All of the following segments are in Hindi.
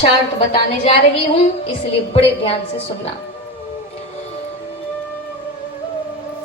शार्ट बताने जा रही हूं, इसलिए बड़े ध्यान से सुनना।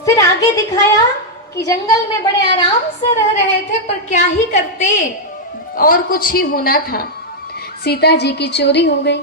फिर आगे दिखाया कि जंगल में बड़े आराम से रह रहे थे, पर क्या ही करते, और कुछ ही होना था। सीता जी की चोरी हो गई।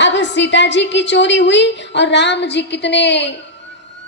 अब सीता जी की चोरी हुई और राम जी कितने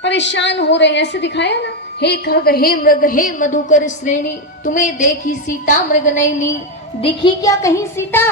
परेशान हो रहे हैं, ऐसे दिखाया ना। हे खग हे मृग हे मधुकर श्रेणी, तुम्हें देखी सीता मृग नयनी, दिखी क्या कहीं सीता।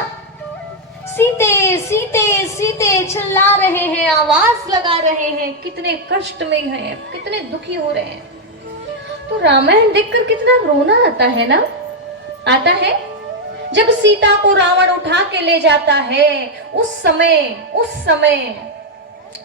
सीते सीते सीते चिल्ला रहे हैं, आवाज लगा रहे हैं, कितने कष्ट में हैं, कितने दुखी हो रहे हैं। तो रामायण देखकर कितना रोना आता है ना, आता है। जब सीता को रावण उठा के ले जाता है, उस समय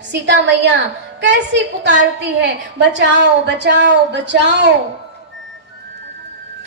सीता मैया कैसी पुकारती है, बचाओ बचाओ बचाओ।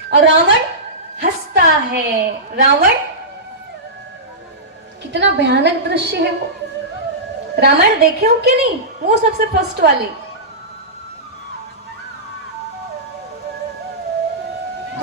और रावण हंसता है। रावण, कितना भयानक दृश्य है वो। रामायण देखे हो कि नहीं? वो सबसे फर्स्ट वाली।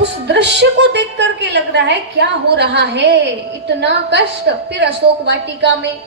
उस दृश्य को देख करके लग रहा है क्या हो रहा है, इतना कष्ट। फिर अशोक वाटिका में,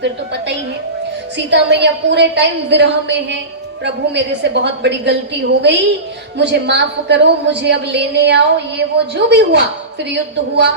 फिर तो पता ही है, सीता मैया पूरे टाइम विरह में है। प्रभु मेरे से बहुत बड़ी गलती हो गई, मुझे माफ करो, मुझे अब लेने आओ, ये वो जो भी हुआ। फिर युद्ध हुआ,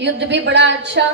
युद्ध भी बड़ा अच्छा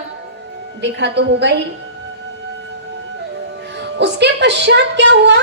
देखा तो होगा ही। उसके पश्चात क्या हुआ?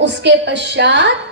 उसके पश्चात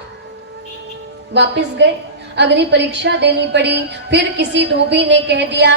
वापस गए, अग्नि परीक्षा देनी पड़ी। फिर किसी धोबी ने कह दिया,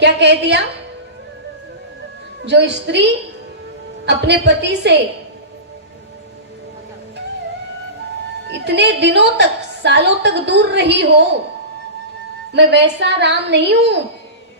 क्या कह दिया? जो स्त्री अपने पति से इतने दिनों तक, सालों तक दूर रही हो, मैं वैसा राम नहीं हूं।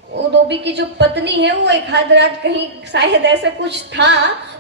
वो धोबी की जो पत्नी है, वो एक आध रात कहीं शायद ऐसा कुछ था,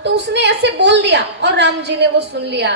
तो उसने ऐसे बोल दिया और राम जी ने वो सुन लिया।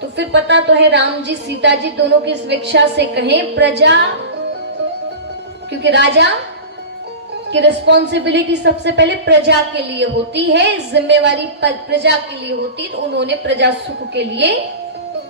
तो फिर पता तो है, राम जी सीता जी दोनों की स्वेच्छा से कहें प्रजा, क्योंकि राजा की रिस्पॉन्सिबिलिटी सबसे पहले प्रजा के लिए होती है, जिम्मेवारी प्रजा के लिए होती, तो उन्होंने प्रजा सुख के लिए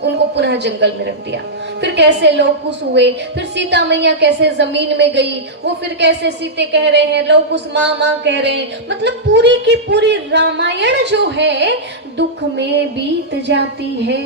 उनको पुनः जंगल में रख दिया। फिर कैसे लौकुश हुए, फिर सीता मैया कैसे जमीन में गई, वो फिर कैसे सीते कह रहे हैं, लौकुश माँ माँ कह रहे हैं। मतलब पूरी की पूरी रामायण जो है दुख में बीत जाती है।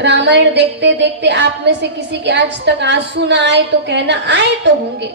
रामायण देखते देखते आप में से किसी के आज तक आंसू ना आए तो कहना, आए तो होंगे।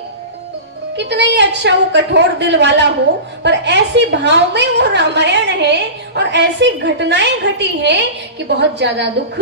कितना ही अच्छा वो कठोर दिल वाला हो, पर ऐसी भाव में वो रामायण है और ऐसी घटनाएं घटी हैं कि बहुत ज्यादा दुख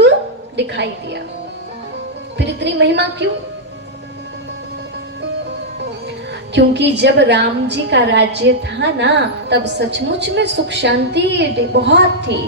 दिखाई दिया। फिर इतनी महिमा क्यों? क्योंकि जब राम जी का राज्य था ना, तब सचमुच में सुख शांति बहुत थी,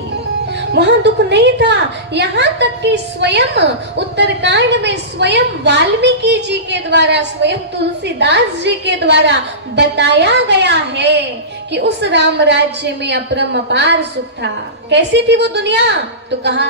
वहां दुख नहीं था। यहाँ तक कि स्वयं उत्तरकांड में स्वयं वाल्मीकि जी के द्वारा, स्वयं तुलसीदास जी के द्वारा बताया गया है कि उस राम राज्य में अपरम अपार सुख था। कैसी थी वो दुनिया? तो कहा,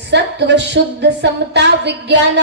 सत्व शुद्ध समता विज्ञान,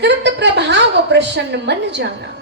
कृत प्रभाव प्रसन्न मन जाना।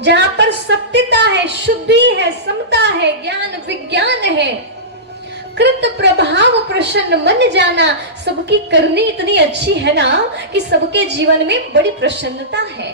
जहां पर सत्यता है, शुद्धि है, समता है, ज्ञान विज्ञान है, कृत प्रभाव प्रसन्न मन जाना। सबकी करनी इतनी अच्छी है ना कि सबके जीवन में बड़ी प्रसन्नता है।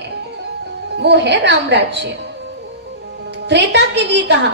वो है राम राज्य। त्रेता के लिए कहा,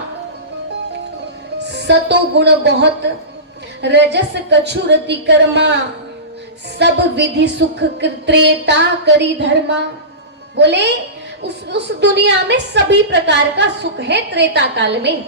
सतो गुण बहुत, रजस कछु रति कर्मा, सब विधि सुख त्रेता करी धर्मा। बोले उस दुनिया में सभी प्रकार का सुख है त्रेता काल में।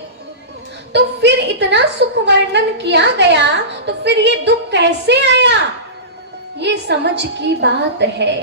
तो फिर इतना सुख वर्णन किया गया, तो फिर ये दुख कैसे आया? ये समझ की बात है।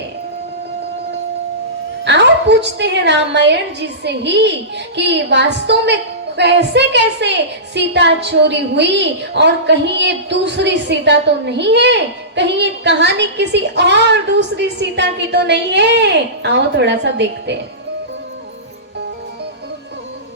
आओ पूछते हैं रामायण जी से ही कि वास्तव में कैसे कैसे सीता चोरी हुई, और कहीं ये दूसरी सीता तो नहीं है, कहीं ये कहानी किसी और दूसरी सीता की तो नहीं है। आओ थोड़ा सा देखते हैं।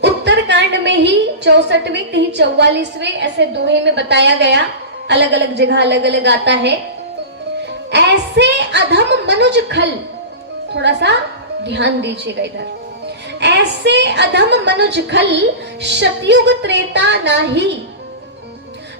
उत्तरकांड में ही 64वें, कहीं 44वें ऐसे दोहे में बताया गया, अलग अलग जगह अलग अलग आता है। ऐसे अधम मनुज खल, थोड़ा सा ध्यान दीजिएगा इधर। ऐसे अधम मनुज खल, शतयुग त्रेता नाही,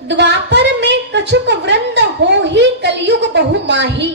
द्वापर में कछुक वृंद हो ही, कलयुग बहु माही।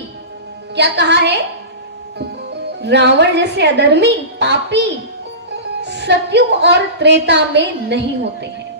क्या कहा है? रावण जैसे अधर्मी पापी सतयुग और त्रेता में नहीं होते हैं।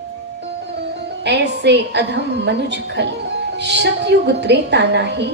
ऐसे अधम मनुज खल सतयुग त्रेता नाही,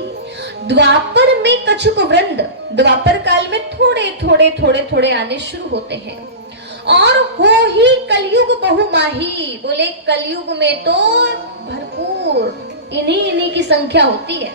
द्वापर में कछुक वृंद, द्वापर काल में थोड़े आने शुरू होते हैं। और हो ही कलयुग बहुमाही, बोले कलयुग में तो भरपूर इन्हीं की संख्या होती है।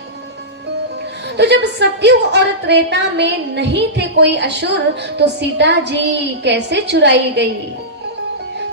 तो जब सतयुग और त्रेता में नहीं थे कोई असुर, तो सीता जी कैसे चुराई गई?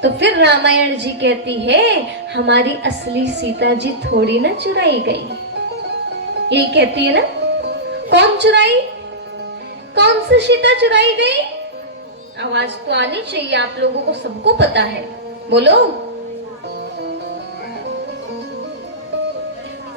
तो फिर रामायण जी कहती है हमारी असली सीता जी थोड़ी ना चुराई गई। ये कहती है ना, कौन चुराई? कौन सी सीता चुराई गई? आवाज तो आनी चाहिए, आप लोगों को सबको पता है, बोलो।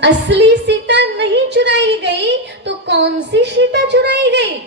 असली सीता नहीं चुराई गई, तो कौन सी सीता चुराई गई?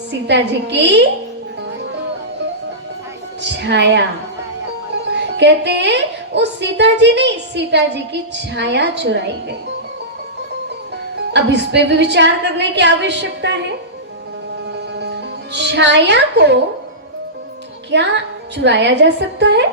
सीता जी की छाया। कहते हैं वो सीता जी नहीं, सीता जी की छाया चुराई गई। अब इस पे भी विचार करने की आवश्यकता है। छाया को क्या चुराया जा सकता है?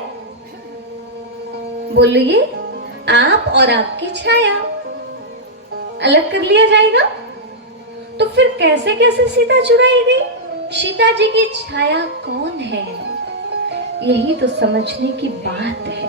बोलिए, आप और आपकी छाया अलग कर लिया जाएगा? तो फिर कैसे कैसे सीता चुराई गई? सीता जी की छाया कौन है? यही तो समझने की बात है।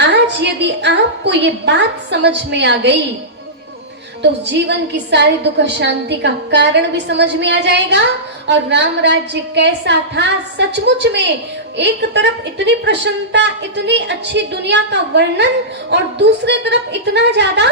आज यदि आपको ये बात समझ में आ गई, तो जीवन की सारी दुख शांति का कारण भी समझ में आ जाएगा। और राम राज्य कैसा था सचमुच में, एक तरफ इतनी प्रसन्नता, इतनी अच्छी दुनिया का वर्णन, और दूसरे तरफ इतना ज्यादा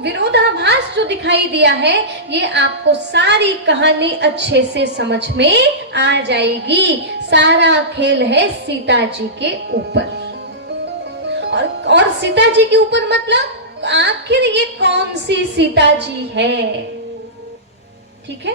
विरोधाभास जो दिखाई दिया है, ये आपको सारी कहानी अच्छे से समझ में आ जाएगी। सारा खेल है सीता जी के ऊपर। और सीता जी के ऊपर मतलब आखिर ये कौन सी सीता जी है? ठीक है,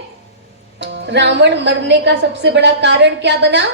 रावण मरने का सबसे बड़ा कारण क्या बना?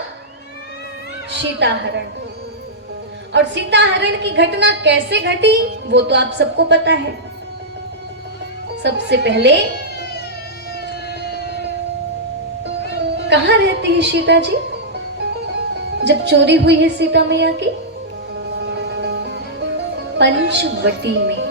सीता हरण। और सीता हरण की घटना कैसे घटी वो तो आप सबको पता है। सबसे पहले कहां रहती है सीता जी जब चोरी हुई है सीता मैया की? पंचवटी में।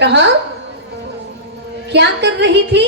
कहा? क्या कर रही थी?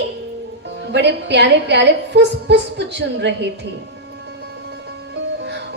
बड़े प्यारे प्यारे पुष्प चुन रही थी।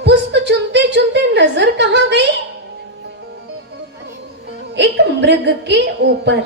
पुष्प चुनते चुनते नजर कहां गई? एक मृग के ऊपर।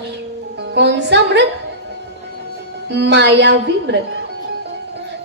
कौन सा मृग? मायावी मृग,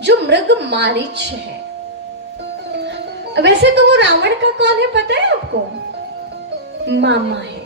जो मृग मारीच है। वैसे तो वो रावण का कौन है पता है आपको? मामा है।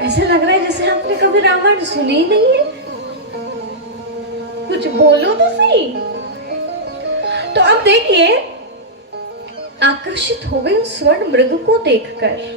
ऐसा लग रहा है जैसे आपने कभी रावण सुनी ही नहीं है। कुछ बोलो तो सही। तो अब देखिए, आकर्षित हो गई उस स्वर्ण मृग को देखकर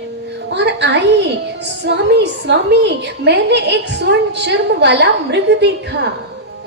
और आई, स्वामी स्वामी मैंने एक स्वर्ण चर्म वाला मृग देखा।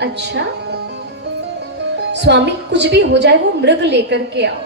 अच्छा स्वामी, कुछ भी हो जाए वो मृग लेकर के आओ।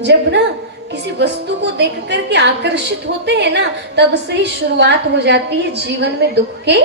जब ना किसी वस्तु को देख करके आकर्षित होते हैं ना, तब से ही शुरुआत हो जाती है जीवन में दुख के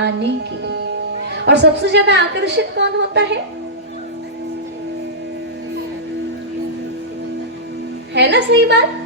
आने की। और सबसे ज्यादा आकर्षित कौन होता है ना? सही बात।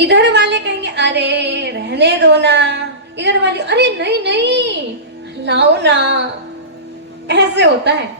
इधर वाले कहेंगे अरे रहने दो ना, इधर वाले अरे नहीं नहीं लाओ ना, ऐसे होता है।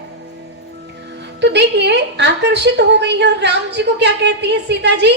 तो देखिए, आकर्षित हो गई है और राम जी को क्या कहती है सीता जी?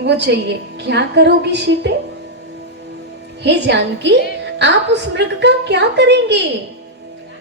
वो चाहिए। क्या करोगी सीते? हे जानकी, आप उस मृग का क्या करेंगे?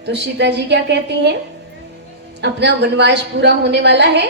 तो सीता जी क्या कहती हैं? अपना वनवास पूरा होने वाला है,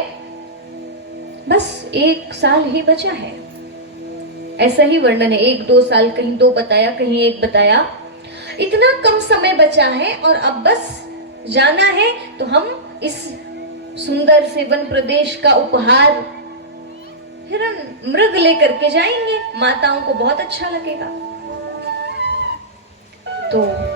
बस 1 साल ही बचा है। ऐसा ही वर्णन है, 1-2 साल, कहीं 2 बताया, कहीं 1 बताया। इतना कम समय बचा है और अब बस जाना है, तो हम इस सुंदर से वन प्रदेश का उपहार हिरण मृग लेकर के जाएंगे, माताओं को बहुत अच्छा लगेगा। तो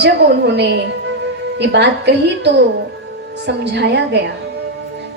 जब उन्होंने ये बात कही तो समझाया गया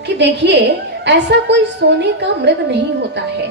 कि देखिए, ऐसा कोई सोने का मृग नहीं होता है।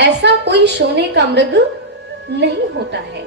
ऐसा कोई सोने का मृग नहीं होता है,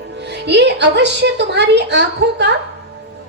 ये अवश्य तुम्हारी आंखों का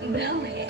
भ्रम है।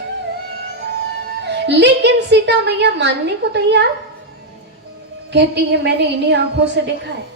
लेकिन सीता मैया मानने को तैयार, कहती है मैंने इन्हीं आंखों से देखा है,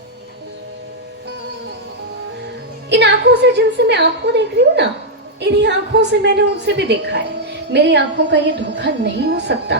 इन आंखों से जिनसे मैं आपको देख रही हूं ना, इन्हीं आंखों से मैंने उनसे भी देखा है। मेरी आंखों का ये धोखा नहीं हो सकता।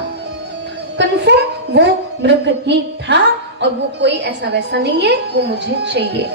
कन्फर्म वो मृग ही था और वो कोई ऐसा वैसा नहीं है, वो मुझे चाहिए।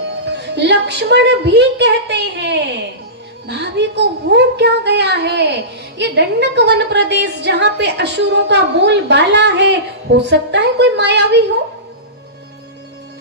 लक्ष्मण भी कहते हैं भाभी को हो क्या गया है, ये दंडक वन प्रदेश जहां पे असुरों का बोलबाला है, हो सकता है कोई मायावी हो।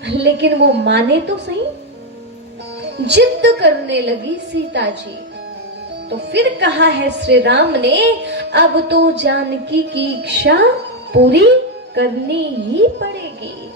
लेकिन वो माने तो सही। जिद करने लगी सीता जी, तो फिर कहा है श्री राम ने, अब तो जानकी की इच्छा पूरी करनी ही पड़ेगी।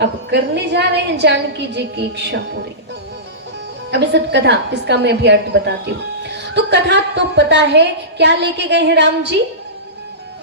अब करने जा रहे हैं जानकी जी की इच्छा पूरी। अब इस कथा, इसका मैं भी अर्थ बताती हूँ। तो कथा तो पता है क्या लेके गए हैं राम जी,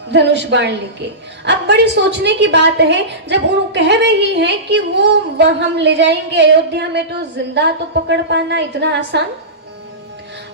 धनुष बाण लेके। अब बड़ी सोचने की बात है, जब वो कह रही है कि वो हम ले जाएंगे अयोध्या में, तो जिंदा तो पकड़ पाना इतना आसान।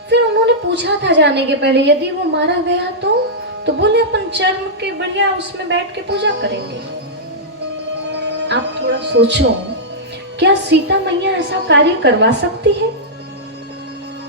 फिर उन्होंने पूछा था जाने के पहले, यदि वो मारा गया तो बोले अपन चर्म के बढ़िया उसमें बैठ के पूजा करेंगे। आप थोड़ा सोचो, क्या सीता मैया ऐसा कार्य करवा सकती है?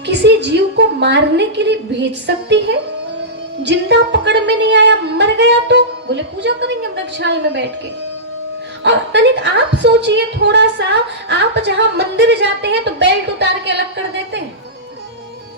किसी जीव को मारने के लिए भेज सकती है? जिंदा पकड़ में नहीं आया, मर गया तो बोले पूजा करेंगे वृक्षाल में बैठ के। और तनिक आप सोचिए थोड़ा सा, आप जहां मंदिर जाते हैं तो बेल्ट उतार के अलग कर देते हैं,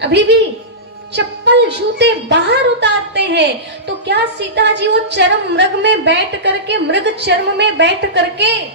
अभी भी चप्पल जूते बाहर उतारते हैं। तो क्या सीता जी वो चरम मृग में बैठ करके, मृग चर्म में बैठ करके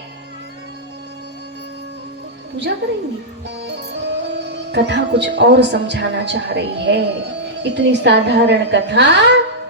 पूजा करेंगी? कथा कुछ और समझाना चाह रही है, इतनी साधारण कथा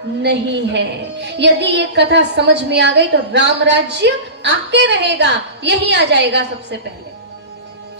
नहीं है। यदि ये कथा समझ में आ गई तो राम राज्य आके रहेगा, यही आ जाएगा सबसे पहले।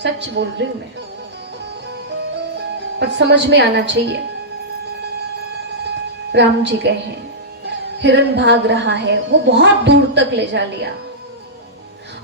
सच बोल रही हूं मैं, पर समझ में आना चाहिए। राम जी गए हैं, हिरण भाग रहा है, वो बहुत दूर तक ले जा लिया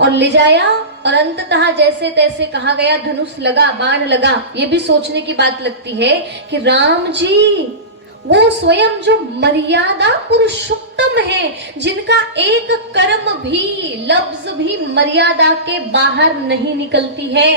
और ले जाया, और अंततः जैसे तैसे कहा गया धनुष लगा, बाण लगा। ये भी सोचने की बात लगती है कि राम जी वो स्वयं जो मर्यादा पुरुषोत्तम है, जिनका एक कर्म भी, लफ्ज भी मर्यादा के बाहर नहीं निकलती है,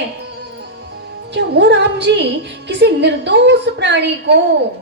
क्या वो राम जी किसी निर्दोष प्राणी को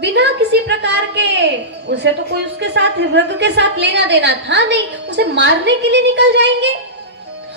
बिना किसी प्रकार के, उसे तो कोई उसके साथ, मृग के साथ लेना देना था नहीं, उसे मारने के लिए निकल जाएंगे?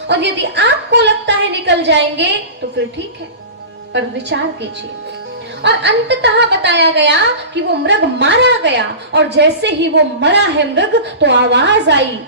और यदि आपको लगता है निकल जाएंगे तो फिर ठीक है, पर विचार कीजिए। और अंततः बताया गया कि वो मृग मारा गया, और जैसे ही वो मरा है मृग, तो आवाज आई,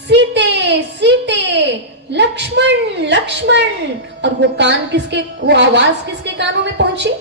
सीते सीते, लक्ष्मण लक्ष्मण। और वो कान किसके, वो आवाज किसके कानों में पहुंची?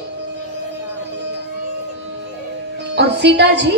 और सीता जी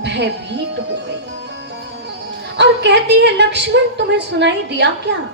भयभीत हो गई और कहती है, लक्ष्मण तुम्हें सुनाई दिया क्या?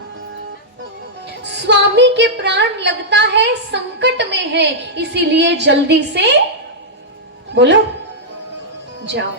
स्वामी के प्राण लगता है संकट में है, इसीलिए जल्दी से बोलो जाओ।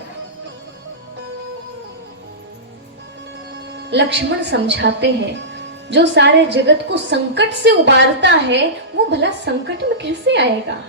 लक्ष्मण समझाते हैं, जो सारे जगत को संकट से उबारता है, वो भला संकट में कैसे आएगा?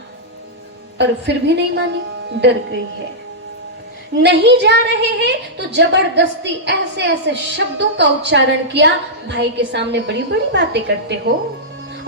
पर फिर भी नहीं मानी, डर गई है। नहीं जा रहे हैं तो जबरदस्ती ऐसे ऐसे शब्दों का उच्चारण किया, भाई के सामने बड़ी बड़ी बातें करते हो,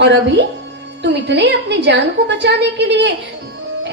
और अभी तुम इतने अपनी जान को बचाने के लिए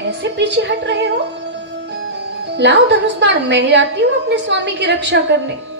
ऐसे पीछे हट रहे हो। लाओ धनुष बाण, मैं जाती हूं अपने स्वामी की रक्षा करने।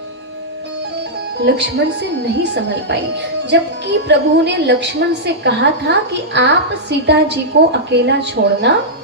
लक्ष्मण से नहीं संभल पाई, जबकि प्रभु ने लक्ष्मण से कहा था कि आप सीता जी को अकेला छोड़ना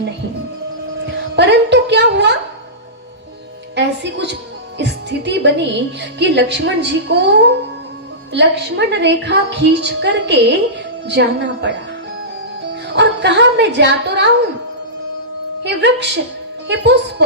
नहीं। परंतु क्या हुआ, ऐसी कुछ स्थिति बनी कि लक्ष्मण जी को लक्ष्मण रेखा खींच करके जाना पड़ा। और कहा, मैं जा तो रहा हूं, हे वृक्ष, हे पुष्प,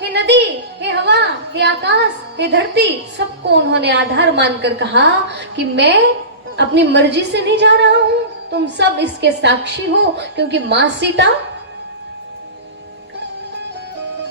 हे नदी, हे हवा, हे आकाश, हे धरती, सबको उन्होंने आधार मानकर कहा कि मैं अपनी मर्जी से नहीं जा रहा हूं, तुम सब इसके साक्षी हो, क्योंकि मां सीता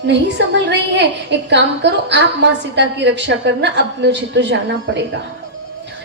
नहीं संभल रही है, एक काम करो, आप माँ सीता की रक्षा करना, अब मुझे तो जाना पड़ेगा।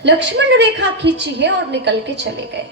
लक्ष्मण रेखा खींची है और निकल के चले गए।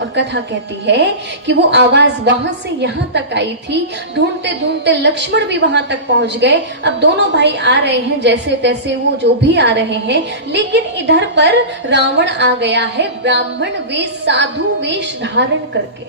और कथा कहती है कि वो आवाज वहां से यहां तक आई थी, ढूंढते ढूंढते लक्ष्मण भी वहां तक पहुंच गए। अब दोनों भाई आ रहे हैं जैसे तैसे, वो जो भी आ रहे हैं, लेकिन इधर पर रावण आ गया है ब्राह्मण वेश, साधु वेश धारण करके।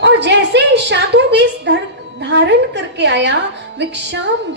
और जैसे ही साधु वेश धारण करके आया, भिक्षाम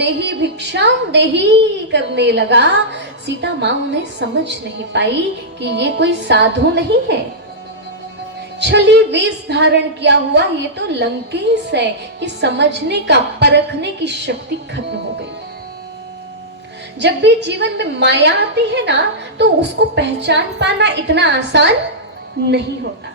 देही करने लगा। सीता माँ उन्हें समझ नहीं पाई कि ये कोई साधु नहीं है, छली वेश धारण किया हुआ ये तो लंकेश है। ये समझने का, परखने की शक्ति खत्म हो गई। जब भी जीवन में माया आती है ना, तो उसको पहचान पाना इतना आसान नहीं होता।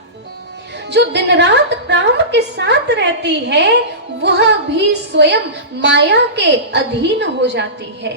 जो दिन रात प्राण के साथ रहती है, वह भी स्वयं माया के अधीन हो जाती है।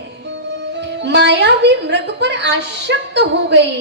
मायावी मृग पर आसक्त हो गई।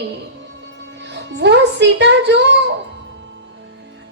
वह सीता जो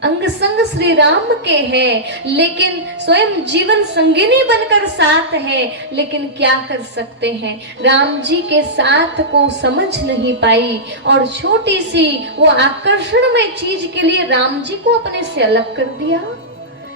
अंग संग श्री राम के है, लेकिन स्वयं जीवन संगिनी बनकर साथ है, लेकिन क्या कर सकते हैं, राम जी के साथ को समझ नहीं पाई और छोटी सी वो आकर्षण में चीज के लिए राम जी को अपने से अलग कर दिया।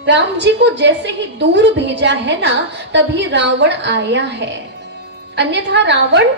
राम जी को जैसे ही दूर भेजा है ना, तभी रावण आया है। अन्यथा रावण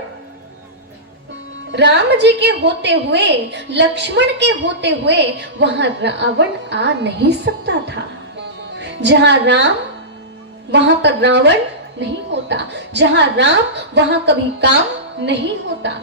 राम जी के होते हुए, लक्ष्मण के होते हुए वहां रावण आ नहीं सकता था। जहां राम वहां पर रावण नहीं होता, जहां राम वहां कभी काम नहीं होता।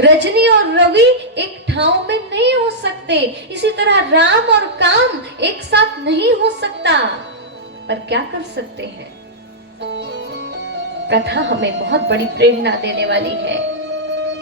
रजनी और रवि एक ठाव में नहीं हो सकते, इसी तरह राम और काम एक साथ नहीं हो सकता। पर क्या कर सकते हैं, कथा हमें बहुत बड़ी प्रेरणा देने वाली है,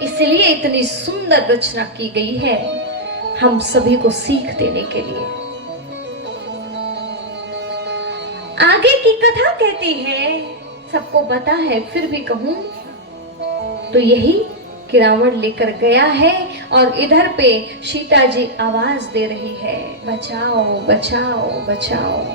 इसलिए इतनी सुंदर रचना की गई है हम सभी को सीख देने के लिए। आगे की कथा कहती है, सबको पता है फिर भी कहूं तो यही कि रावण लेकर गया है और इधर पे सीता जी आवाज दे रही है, बचाओ बचाओ बचाओ।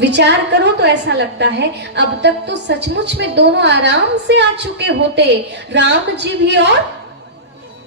विचार करो तो ऐसा लगता है अब तक तो सचमुच में दोनों आराम से आ चुके होते, राम जी भी और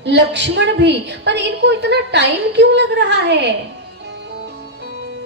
लक्ष्मण भी, पर इनको इतना टाइम क्यों लग रहा है।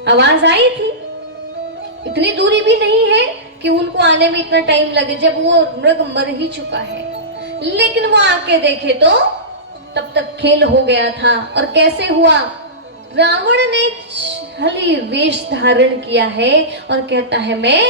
आवाज आई थी, इतनी दूरी भी नहीं है कि उनको आने में इतना टाइम लगे जब वो मृग मर ही चुका है। लेकिन वो आके देखे तो तब तक खेल हो गया था। और कैसे हुआ, रावण ने छली वेश धारण किया है और कहता है मैं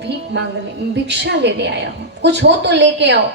भीख मांगने, भिक्षा लेने आया हूं, कुछ हो तो लेके आओ।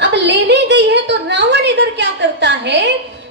अब लेने गई है तो रावण इधर क्या करता है,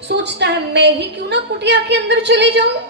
सोचता है मैं ही क्यों ना कुटिया के अंदर चले जाऊं,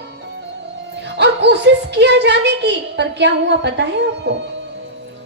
और कोशिश किया जाने की। पर क्या हुआ पता है आपको,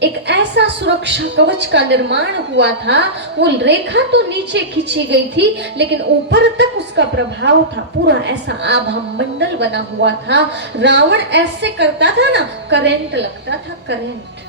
एक ऐसा सुरक्षा कवच का निर्माण हुआ था, वो रेखा तो नीचे खींची गई थी लेकिन ऊपर तक उसका प्रभाव था, पूरा ऐसा आभा मंडल बना हुआ था। रावण ऐसे करता था ना, करंट लगता था, करंट।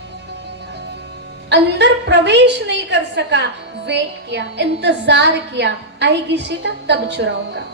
अंदर प्रवेश नहीं कर सका, वेट किया, इंतजार किया, आएगी सीता तब चुराऊंगा।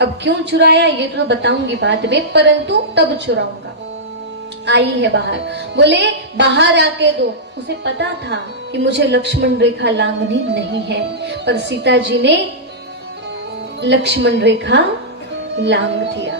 अब क्यों चुराया ये तो बताऊंगी बाद में, परंतु तब चुराऊंगा। आई है बाहर, बोले बाहर आके दो। उसे पता था कि मुझे लक्ष्मण रेखा लांघनी नहीं है, पर सीता जी ने लक्ष्मण रेखा लांघ दिया,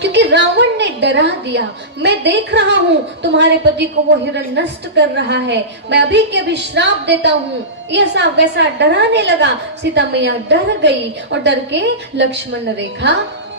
क्योंकि रावण ने डरा दिया। मैं देख रहा हूं तुम्हारे पति को वो हिरण नष्ट कर रहा है, मैं अभी के अभी श्राप देता हूं, ऐसा वैसा डराने लगा। सीता मैया डर गई और डर के लक्ष्मण रेखा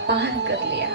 पार कर लिया।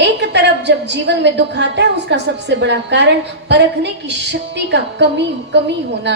एक तरफ जब जीवन में दुख आता है, उसका सबसे बड़ा कारण परखने की शक्ति का कमी होना,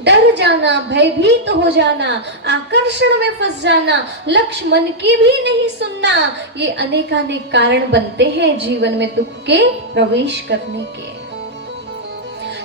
डर जाना, भयभीत हो जाना, आकर्षण में फंस जाना, लक्ष्य मन की भी नहीं सुनना, ये अनेकानेक कारण बनते हैं जीवन में दुख के प्रवेश करने के।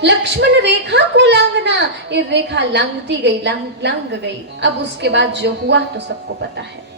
लक्ष्मण रेखा को लांघना, ये रेखा लांघती गई, लांघ गई। अब उसके बाद जो हुआ तो सबको पता है।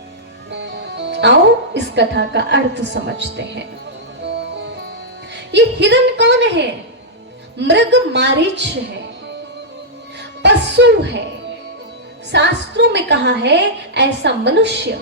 आओ इस कथा का अर्थ समझते हैं। ये हिरण कौन है, मृग मारीच है, पशु है। शास्त्रों में कहा है ऐसा मनुष्य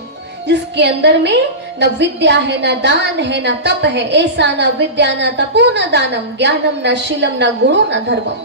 जिसके अंदर में न विद्या है, न दान है, न तप है। ऐसा न विद्या न तपो न दानम, ज्ञानम न शीलम न गुणो न धर्मम।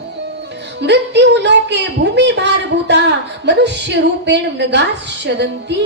मृत्यु लोके भूमि भार भूता, मनुष्य रूपेण मृगाश्चरन्ति।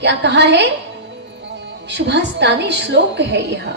क्या कहा है? शुभास्तानी श्लोक है यह।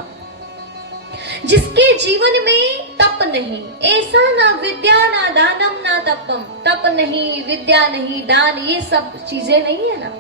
जिसके जीवन में तप नहीं, ऐसा ना विद्या ना दानम ना तपम, तप नहीं, विद्या नहीं, दान, ये सब चीजें नहीं है ना,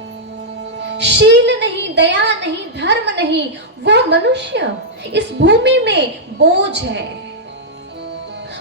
शील नहीं, दया नहीं, धर्म नहीं, वह मनुष्य इस भूमि में बोझ है।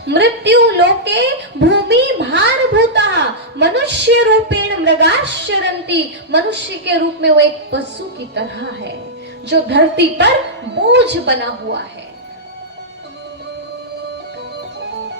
मृत्यु लोके भूमि भार भूता, मनुष्य रूपेण मृगाश्चरन्ति। मनुष्य के रूप में वो एक पशु की तरह है जो धरती पर बोझ बना हुआ है।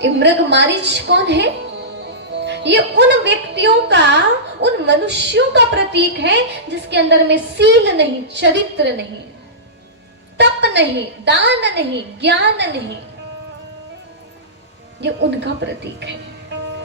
मृग मारीच कौन है? ये उन व्यक्तियों का, उन मनुष्यों का प्रतीक है जिसके अंदर में सील नहीं, चरित्र नहीं, तप नहीं, दान नहीं, ज्ञान नहीं, ये उनका प्रतीक है।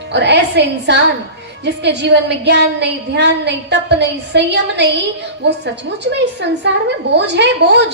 और ऐसे इंसान जिसके जीवन में ज्ञान नहीं, ध्यान नहीं, तप नहीं, संयम नहीं, वो सचमुच में इस संसार में बोझ है, बोझ।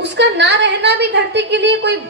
उसका ना रहना भी धरती के लिए कोई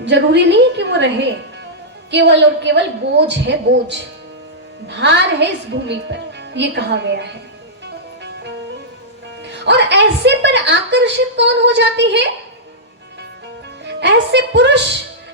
जरूरी नहीं कि वो रहे, केवल और केवल बोझ है, बोझ, भार है इस भूमि पर, ये कहा गया है। और ऐसे पर आकर्षित कौन हो जाती है? ऐसे पुरुष,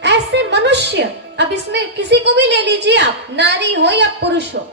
ऐसे मनुष्य। अब इसमें किसी को भी ले लीजिए आप, नारी हो या पुरुष हो,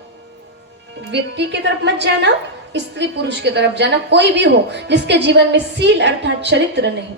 व्यक्ति की तरफ मत जाना, स्त्री पुरुष की तरफ जाना, कोई भी हो जिसके जीवन में सील अर्थात चरित्र नहीं,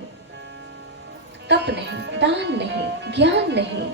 तप नहीं, दान नहीं, ज्ञान नहीं,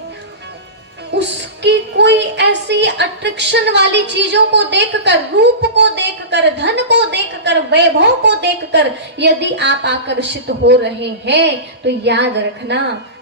उसकी कोई ऐसी अट्रैक्शन वाली चीजों को देखकर, रूप को देखकर, धन को देखकर, वैभव को देखकर यदि आप आकर्षित हो रहे हैं तो याद रखना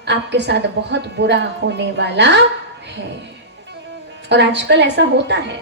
आपके साथ बहुत बुरा होने वाला है। और आजकल ऐसा होता है।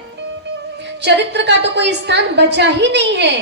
चरित्र का तो कोई स्थान बचा ही नहीं है,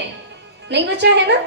नहीं बचा है ना।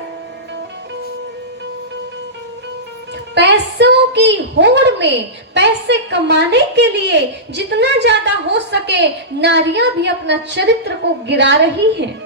पैसों की होड़ में, पैसे कमाने के लिए जितना ज्यादा हो सके नारियां भी अपना चरित्र को गिरा रही हैं।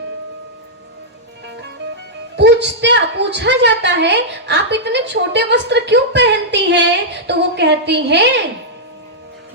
पूछा जाता है आप इतने छोटे वस्त्र क्यों पहनती हैं, तो वो कहती हैं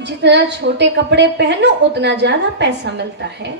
जितना छोटे कपड़े पहनो उतना ज्यादा पैसा मिलता है।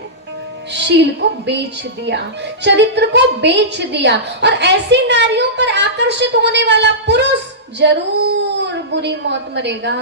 शील को बेच दिया, चरित्र को बेच दिया। और ऐसी नारियों पर आकर्षित होने वाला पुरुष जरूर बुरी मौत मरेगा।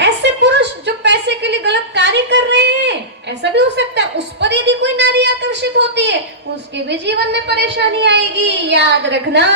ऐसे पुरुष जो पैसे के लिए गलत कार्य कर रहे हैं, ऐसा भी हो सकता है उस पर यदि कोई नारी आकर्षित होती है उसके भी जीवन में परेशानी आएगी। याद रखना,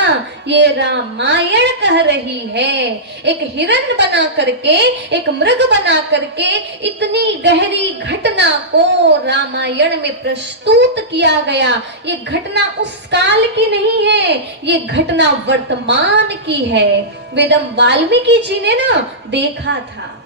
ये रामायण कह रही है। एक हिरण बना करके, एक मृग बना करके इतनी गहरी घटना को रामायण में प्रस्तुत किया गया। ये घटना उस काल की नहीं है, ये घटना वर्तमान की है। वेदम वाल्मीकि जी ने ना देखा था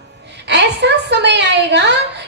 ऐसा समय आएगा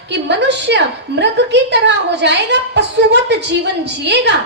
कि मनुष्य मृग की तरह हो जाएगा, पशुवत जीवन जिएगा।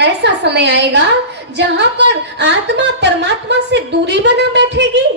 ऐसा समय आएगा जहां पर आत्मा परमात्मा से दूरी बना बैठेगी।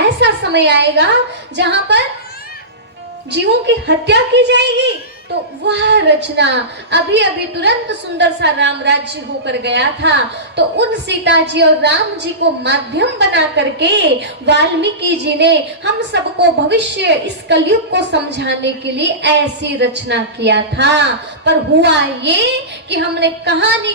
ऐसा समय आएगा जहां पर जीवों की हत्या की जाएगी। तो वह रचना अभी अभी तुरंत सुंदर सा राम राज्य होकर गया था, तो उन सीता जी और राम जी को माध्यम बना करके वाल्मीकि जी ने हम सबको भविष्य इस कलयुग को समझाने के लिए ऐसी रचना किया था। पर हुआ ये कि हमने कहानी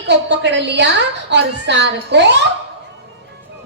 को पकड़ लिया और सार को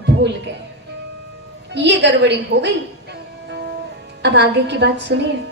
भूल गए। ये गड़बड़ी हो गई। अब आगे की बात सुनिए।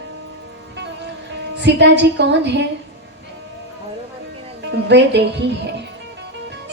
सीता जी कौन है? वैदेही है।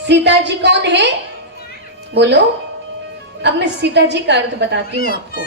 सीता जी कौन है? बोलो। अब मैं सीता जी का अर्थ बताती हूँ आपको।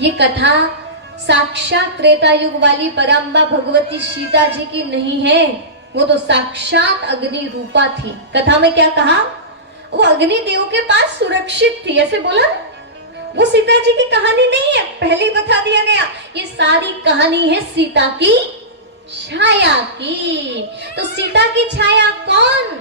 ये कथा साक्षात त्रेता युग वाली पराम्बा भगवती सीता जी की नहीं है, वो तो साक्षात अग्नि रूपा थी। कथा में क्या कहा? वो अग्नि देव के पास सुरक्षित थी, ऐसे बोला। वो सीता जी की कहानी नहीं है, पहले ही बता दिया गया। ये सारी कहानी है सीता की छाया की। तो सीता की छाया कौन?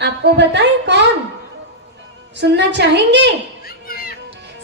आपको बताएं कौन? सुनना चाहेंगे?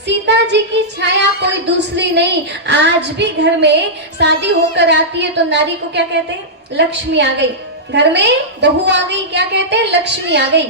सीता जी की छाया कोई दूसरी नहीं। आज भी घर में शादी होकर आती है तो नारी को क्या कहते हैं? लक्ष्मी आ गई। घर में बहू आ गई, क्या कहते हैं? लक्ष्मी आ गई।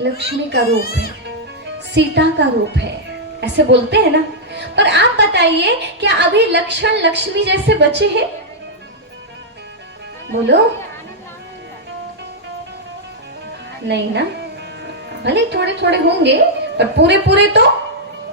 लक्ष्मी का रूप है, सीता का रूप है, ऐसे बोलते हैं ना। पर आप बताइए, क्या अभी लक्षण लक्ष्मी जैसे बचे हैं? बोलो, नहीं ना। भले थोड़े थोड़े होंगे पर पूरे पूरे तो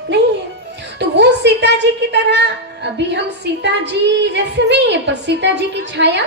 नहीं है। तो वो सीता जी की तरह अभी हम सीता जी जैसे नहीं है, पर सीता जी की छाया,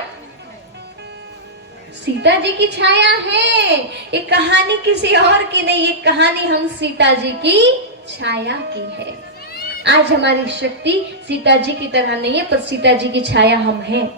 सीता जी की छाया है। ये कहानी किसी और की नहीं, ये कहानी हम सीता जी की छाया की है। आज हमारी शक्ति सीता जी की तरह नहीं है, पर सीता जी की छाया हम हैं।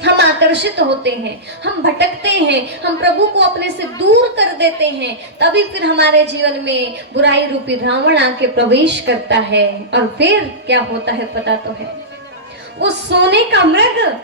हम आकर्षित होते हैं, हम भटकते हैं, हम प्रभु को अपने से दूर कर देते हैं, तभी फिर हमारे जीवन में बुराई रूपी रावण आके प्रवेश करता है। और फिर क्या होता है पता तो है, वो सोने का मृग,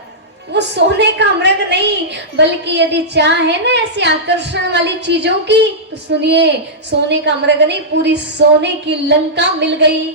वो सोने का मृग नहीं, बल्कि यदि चाह है ना ऐसी आकर्षण वाली चीजों की, तो सुनिए, सोने का मृग नहीं, पूरी सोने की लंका मिल गई,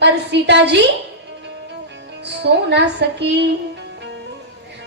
पर सीता जी सो ना सकी।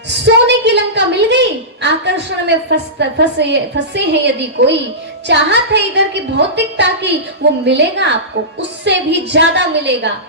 सोने की लंका मिल गई, आकर्षण में फंसे हैं यदि कोई, चाहत है इधर की भौतिकता की, वो मिलेगा आपको, उससे भी ज्यादा मिलेगा,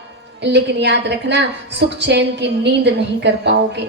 लेकिन याद रखना सुख चैन की नींद नहीं कर पाओगे।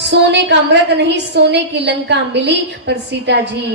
सोने का मृग नहीं, सोने की लंका मिली, पर सीता जी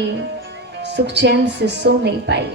सुख चैन से सो नहीं पाई।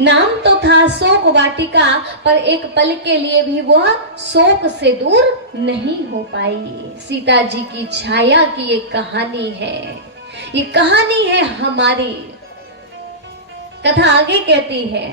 नाम तो था शोक वाटिका, पर एक पल के लिए भी वह शोक से दूर नहीं हो पाई। सीता जी की छाया की ये कहानी है, ये कहानी है हमारी। कथा आगे कहती है,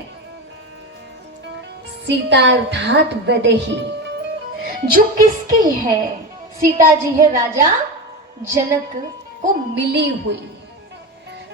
सीता अर्थात वैदेही, जो किसकी है? सीता जी है राजा जनक को मिली हुई।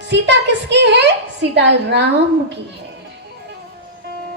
सीता किसकी है? सीता राम की है।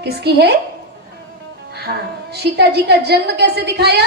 किसकी है? हाँ, सीता जी का जन्म कैसे दिखाया?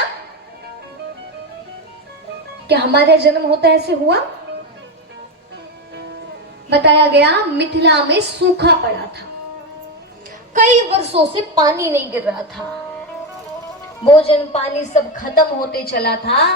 क्या हमारा जन्म होता ऐसे हुआ? बताया गया मिथिला में सूखा पड़ा था, कई वर्षों से पानी नहीं गिर रहा था, भोजन पानी सब खत्म होते चला था।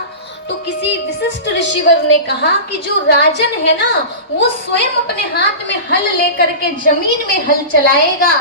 तो किसी विशिष्ट ऋषिवर ने कहा कि जो राजन है ना, वो स्वयं अपने हाथ में हल लेकर के जमीन में हल चलाएगा,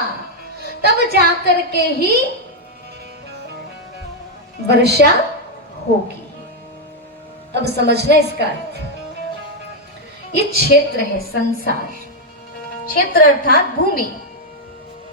तब जाकर के ही वर्षा होगी। अब समझना इसका अर्थ, ये क्षेत्र है संसार, क्षेत्र अर्थात भूमि।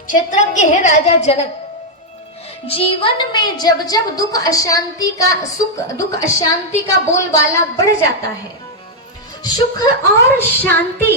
क्षेत्रज्ञ है राजा जनक। जीवन में जब जब दुख अशांति का दुख अशांति का बोलबाला बढ़ जाता है, सुख और शांति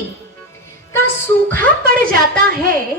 का सूखा पड़ जाता है,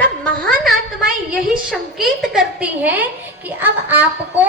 तब महान आत्माएं यही संकेत करती हैं कि अब आपको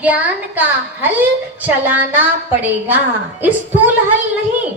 ज्ञान का हल चलाना पड़ेगा। स्थूल हल नहीं,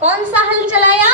कौन सा हल चलाया?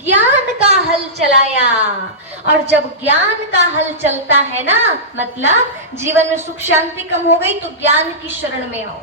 ज्ञान का हल चलाया। और जब ज्ञान का हल चलता है ना, मतलब जीवन में सुख शांति कम हो गई, तो ज्ञान की शरण में आओ।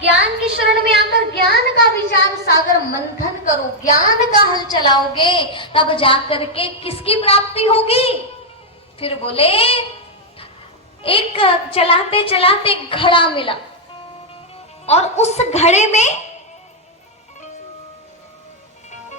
ज्ञान की शरण में आकर ज्ञान का विचार सागर मंथन करो, ज्ञान का हल चलाओगे, तब जाकर के किसकी प्राप्ति होगी? फिर बोले, एक चलाते चलाते घड़ा मिला, और उस घड़े में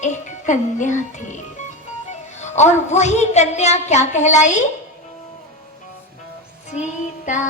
एक कन्या थी, और वही कन्या क्या कहलाई? सीता।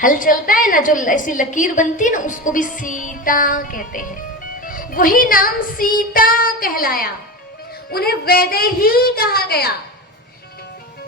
हल चलता है ना, जो ऐसी लकीर बनती है ना, उसको भी सीता कहते हैं। वही नाम सीता कहलाया, उन्हें वैदेही कहा गया।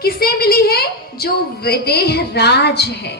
किसे मिली है? जो वैदेह राज है।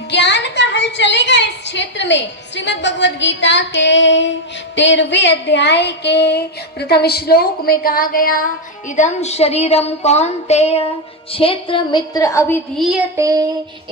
ज्ञान का हल चलेगा इस क्षेत्र में। श्रीमद् भगवद गीता के 13वें अध्याय के प्रथम श्लोक में कहा गया, इदं शरीरम कौन्तेय क्षेत्र मित्र अभिधीयते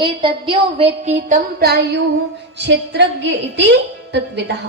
एतद्यो वेत्ति तं प्रायुः क्षेत्रज्ञ इति तत्विदः।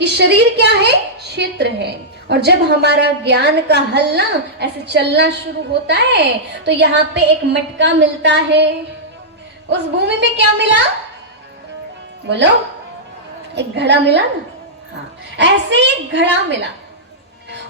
ये शरीर क्या है? क्षेत्र है। और जब हमारा ज्ञान का हल ना ऐसे चलना शुरू होता है, तो यहाँ पे एक मटका मिलता है। उस भूमि में क्या मिला? बोलो, एक घड़ा मिला ना। हाँ, ऐसे एक घड़ा मिला,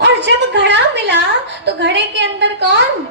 और जब घड़ा मिला तो घड़े के अंदर कौन?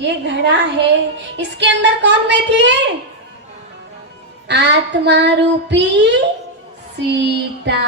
ये घड़ा है, इसके अंदर कौन बैठी है? आत्मा रूपी सीता।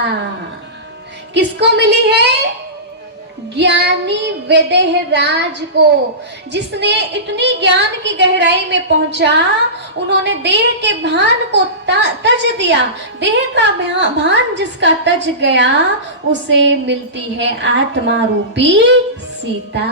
किसको मिली है? ज्ञानी वैदेह राज को, जिसने इतनी ज्ञान की गहराई में पहुंचा, उन्होंने देह के भान को तज दिया। देह का भान जिसका तज गया, उसे मिलती है आत्मा रूपी सीता।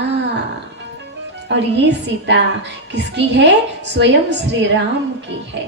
और ये सीता किसकी है? स्वयं श्री राम की है।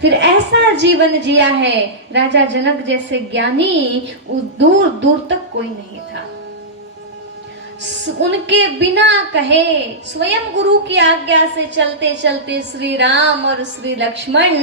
फिर ऐसा जीवन जिया है राजा जनक जैसे ज्ञानी दूर दूर तक कोई नहीं था। उनके बिना कहे स्वयं गुरु की आज्ञा से चलते चलते श्री राम और श्री लक्ष्मण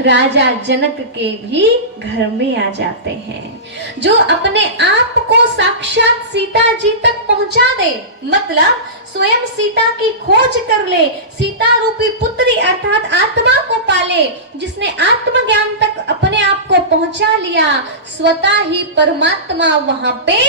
राजा जनक के भी घर में आ जाते हैं, जो अपने आप को साक्षात सीता जी तक पहुंचा दे। मतलब स्वयं सीता की खोज कर ले, सीता रूपी पुत्री अर्थात आत्मा को पाले, जिसने आत्मज्ञान तक अपने आप को पहुंचा लिया, स्वतः ही परमात्मा वहां पे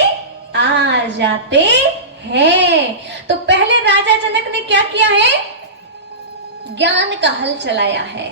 आ जाते हैं। तो पहले राजा जनक ने क्या किया है? ज्ञान का हल चलाया है,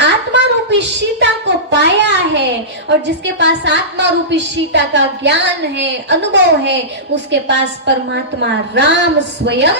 आत्मा रूपी सीता को पाया है, और जिसके पास आत्मा रूपी सीता का ज्ञान है, अनुभव है, उसके पास परमात्मा राम स्वयं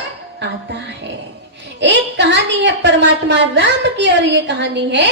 आता है। एक कहानी है परमात्मा राम की, और ये कहानी है,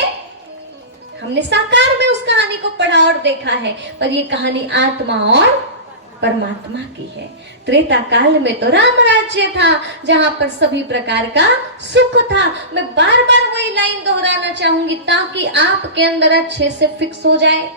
हमने साकार में उस कहानी को पढ़ा और देखा है, पर ये कहानी आत्मा और परमात्मा की है। त्रेता काल में तो राम राज्य था, जहां पर सभी प्रकार का सुख था। मैं बार बार वही लाइन दोहराना चाहूंगी ताकि आपके अंदर अच्छे से फिक्स हो जाए।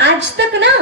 आज तक ना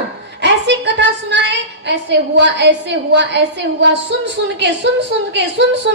ऐसी कथा सुनाए, ऐसे हुआ, ऐसे हुआ, ऐसे हुआ, सुन सुन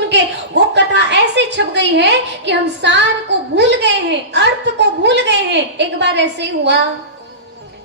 के वो कथा ऐसे छप गई है कि हम सार को भूल गए हैं, अर्थ को भूल गए हैं। एक बार ऐसे ही हुआ,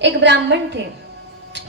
एक ब्राह्मण थे,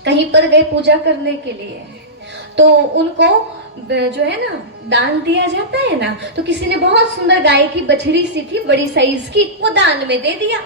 कहीं पर गए पूजा करने के लिए, तो उनको जो है ना दान दिया जाता है ना, तो किसी ने बहुत सुंदर गाय की बछड़ी सी थी, बड़ी साइज की, वो दान में दे दिया।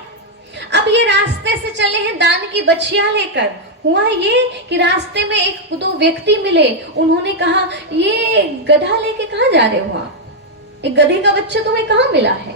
अब ये रास्ते से चले हैं दान की बछिया लेकर। हुआ ये कि रास्ते में एक दो व्यक्ति मिले, उन्होंने कहा ये गधा लेके कहाँ जा रहे हो आप? एक गधे का बच्चा तुम्हें कहाँ मिला है?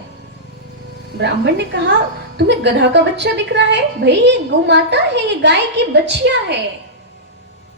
ब्राह्मण ने कहा तुम्हें गधा का बच्चा दिख रहा है? भाई ये गौ माता है, ये गाय की बछिया है।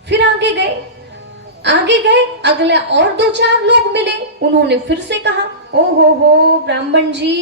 फिर आगे गए, अगले और दो चार लोग मिले, उन्होंने फिर से कहा ओ हो ब्राह्मण जी,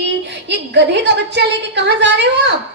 ये गधे का बच्चा लेके कहाँ जा रहे हो आप?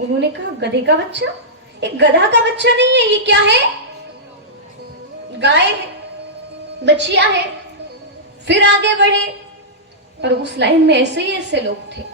उन्होंने कहा गधे का बच्चा? ये गधा का बच्चा नहीं है, ये क्या है? गाय है, बछिया है। फिर आगे बढ़े, और उस लाइन में ऐसे ही ऐसे लोग थे।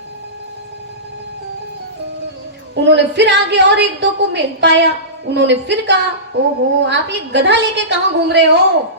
उन्होंने फिर आगे और एक दो को मिल पाया, उन्होंने फिर कहा ओहो आप ये गधा लेके कहां घूम रहे हो?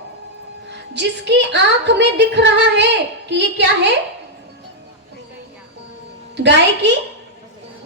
जिसकी आंख में दिख रहा है कि ये क्या है? गाय की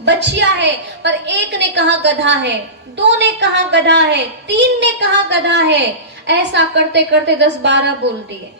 बछिया है, पर एक ने कहा गधा है, दो ने कहा गधा है, तीन ने कहा गधा है। ऐसा करते करते 10-12 बोल दिए।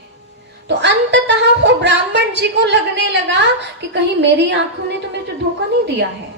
तो अंततः वो ब्राह्मण जी को लगने लगा कि कहीं मेरी आंखों ने तो मुझे धोखा नहीं दिया है,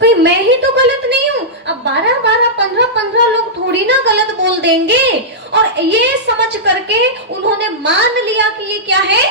कहीं मैं ही तो गलत नहीं हूं। अब 12-12, 15-15 लोग थोड़ी ना गलत बोल देंगे। और ये समझ करके उन्होंने मान लिया कि ये क्या है?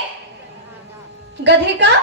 गधे का,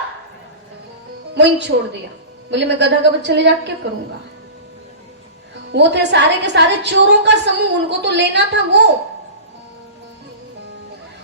वहीं छोड़ दिया। बोले मैं गधा का बच्चा ले जाकर क्या करूंगा? वो थे सारे के सारे चोरों का समूह, उनको तो लेना था वो।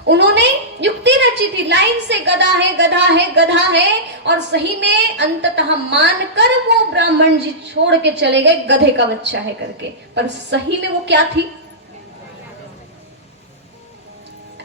उन्होंने युक्ति रची थी, लाइन से गधा है, गधा है, गधा है, और सही में अंततः मानकर वो ब्राह्मण जी छोड़ के चले गए गधे का बच्चा है करके। पर सही में वो क्या थी?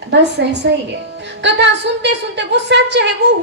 बस ऐसा ही है। कथा सुनते सुनते वो सच है, वो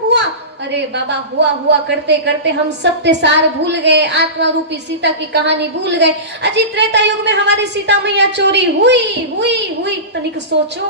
हुआ। अरे बाबा, हुआ करते करते हम सत्य सार भूल गए, आत्मा रूपी सीता की कहानी भूल गए। अजी त्रेता युग में हमारी सीता मैया चोरी हुई। तनिक सोचो,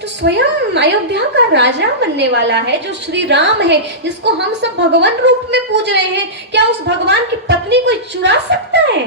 तो स्वयं अयोध्या का राजा बनने वाला है, जो श्री राम है, जिसको हम सब भगवान रूप में पूज रहे हैं, क्या उस भगवान की पत्नी कोई चुरा सकता है?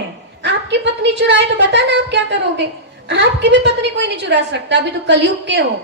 आपकी पत्नी चुराए तो बताना आप क्या करोगे? आपकी भी पत्नी कोई नहीं चुरा सकता, अभी तो कलयुग के हो।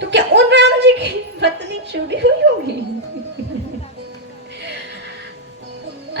तो क्या उन राम जी की पत्नी चुरी हुई होगी?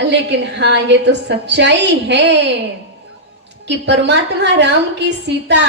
लेकिन हाँ, ये तो सच्चाई है कि परमात्मा राम की सीता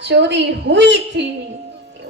चोरी हुई थी।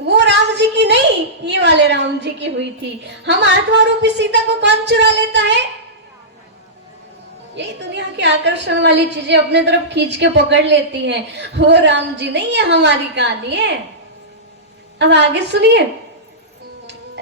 वो राम जी की नहीं, ये वाले राम जी की हुई थी। हम आत्मा रूपी सीता को कौन चुरा लेता है? यही दुनिया की आकर्षण वाली चीजें अपने तरफ खींच के पकड़ लेती हैं। वो राम जी नहीं, है हमारी कहानी है। अब आगे सुनिए।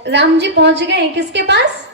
राम जी पहुंच गए किसके पास?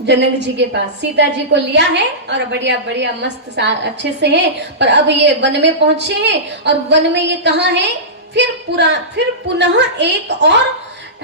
जनक जी के पास। सीता जी को लिया है और बढ़िया बढ़िया मस्त अच्छे से है, पर अब ये वन में पहुंचे हैं। और वन में ये कहाँ है? फिर पुनः एक और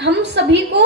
हम सभी को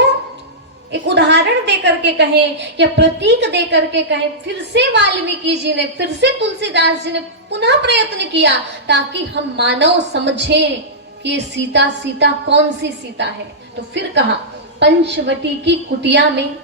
एक उदाहरण दे करके कहें या प्रतीक दे करके कहें, फिर से वाल्मीकि जी ने, फिर से तुलसीदास जी ने पुनः प्रयत्न किया ताकि हम मानव समझें कि ये सीता सीता कौन सी सीता है। तो फिर कहा पंचवटी की कुटिया में।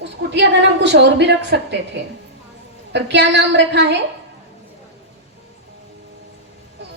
उस कुटिया का नाम कुछ और भी रख सकते थे, पर क्या नाम रखा है?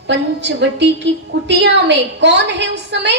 पंचवटी की कुटिया में कौन है उस समय?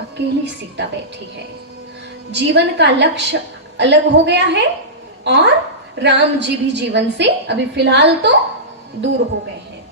अकेली सीता बैठी है। जीवन का लक्ष्य अलग हो गया है और राम जी भी जीवन से अभी फिलहाल तो दूर हो गए हैं।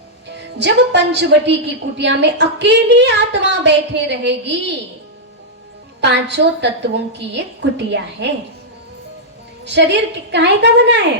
जब पंचवटी की कुटिया में अकेली आत्मा बैठे रहेगी, पांचों तत्वों की ये कुटिया है। शरीर काहे का बना है?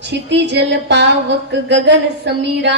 क्षिति जल पावक गगन समीरा,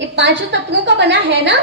ये पांचों तत्वों का बना है ना।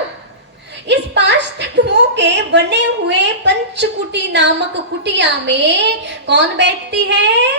इस पांच तत्वों के बने हुए पंचकुटी नामक कुटिया में कौन बैठती है?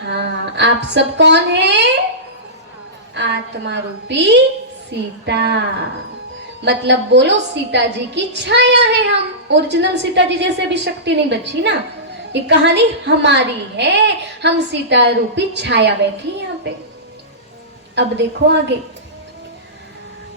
हाँ, आप सब कौन है? आत्मा रूपी सीता। मतलब बोलो, सीता जी की छाया है हम। ओरिजिनल सीता जी जैसे भी शक्ति नहीं बची ना। ये कहानी हमारी है, हम सीता रूपी छाया बैठी यहाँ पे। अब देखो आगे,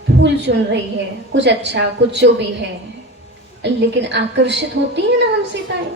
फूल चुन रही है, कुछ अच्छा कुछ जो भी है, लेकिन आकर्षित होती है ना हम सीताएं।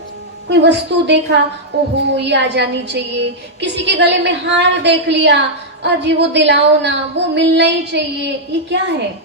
कोई वस्तु देखा, ओहो ये आ जानी चाहिए। किसी के गले में हार देख लिया, अजी वो दिलाओ ना, वो मिलना ही चाहिए। ये क्या है?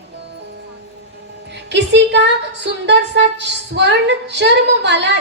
किसी का सुंदर सा स्वर्ण चर्म वाला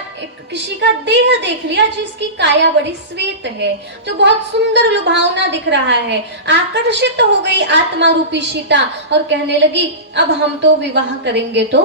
किसी का देह देख लिया, जिसकी काया बड़ी श्वेत है, जो बहुत सुंदर लुभावना दिख रहा है। आकर्षित हो गई आत्मा रूपी सीता और कहने लगी, अब हम तो विवाह करेंगे तो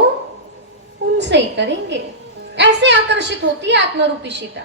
उनसे ही करेंगे। ऐसे आकर्षित होती है आत्मा रूपी सीता।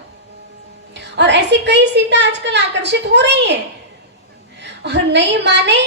और ऐसी कई सीता आजकल आकर्षित हो रही हैं। और नहीं माने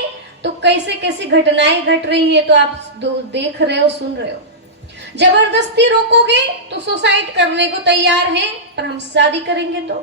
तो कैसे कैसी घटनाएं घट रही है, तो आप देख रहे हो, सुन रहे हो। जबरदस्ती रोकोगे तो सुसाइड करने को तैयार हैं, पर हम शादी करेंगे तो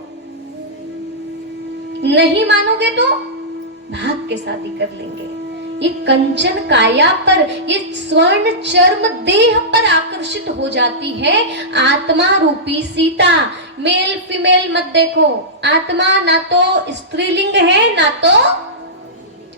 नहीं मानोगे तो भाग के शादी कर लेंगे। ये कंचन काया पर, ये स्वर्ण चर्म देह पर आकर्षित हो जाती है आत्मा रूपी सीता। मेल फीमेल मत देखो, आत्मा ना तो स्त्रीलिंग है ना तो,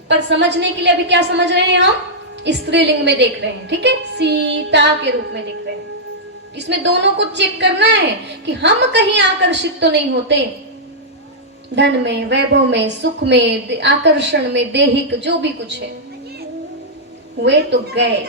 पर समझने के लिए अभी क्या समझ रहे हैं हम? स्त्रीलिंग में देख रहे हैं, ठीक है, सीता के रूप में देख रहे हैं। इसमें दोनों को चेक करना है कि हम कहीं आकर्षित तो नहीं होते। धन में, वैभव में, सुख में, आकर्षण में, देहिक जो भी कुछ है, वे तो गए,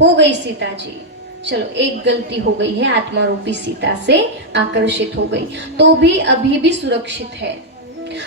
हो गई सीता जी। चलो एक गलती हो गई है, आत्मा रूपी सीता से आकर्षित हो गई, तो भी अभी भी सुरक्षित है।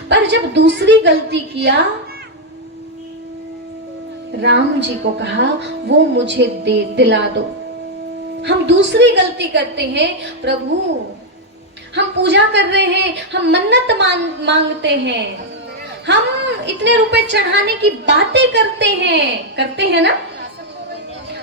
पर जब दूसरी गलती किया, राम जी को कहा वो मुझे दिला दो। हम दूसरी गलती करते हैं, प्रभु हम पूजा कर रहे हैं, हम मन्नत मांगते हैं, हम इतने रुपए चढ़ाने की बातें करते हैं ना,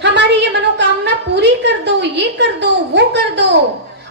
हमारी ये मनोकामना पूरी कर दो, ये कर दो, वो कर दो।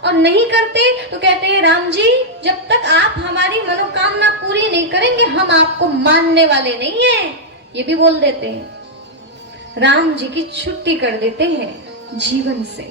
और नहीं करते तो कहते हैं, राम जी जब तक आप हमारी मनोकामना पूरी नहीं करेंगे, हम आपको मानने वाले नहीं हैं। ये भी बोल देते हैं। राम जी की छुट्टी कर देते हैं जीवन से।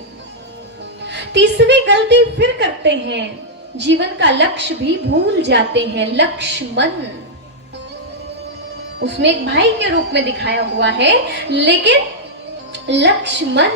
तीसरी गलती फिर करते हैं, जीवन का लक्ष्य भी भूल जाते हैं। लक्ष्मण उसमें एक भाई के रूप में दिखाया हुआ है, लेकिन लक्ष्मण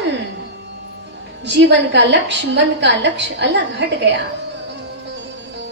जीवन का लक्ष्य, मन का लक्ष्य अलग हट गया,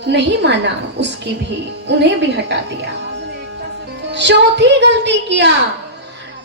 नहीं माना उसकी भी, उन्हें भी हटा दिया। चौथी गलती किया,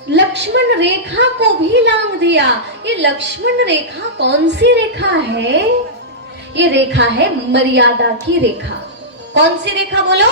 लक्ष्मण रेखा को भी लांघ दिया। ये लक्ष्मण रेखा कौन सी रेखा है? ये रेखा है मर्यादा की रेखा। कौन सी रेखा बोलो?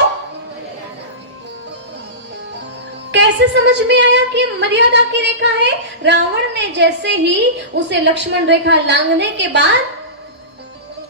कैसे समझ में आया कि मर्यादा की रेखा है? रावण ने जैसे ही उसे लक्ष्मण रेखा लांघने के बाद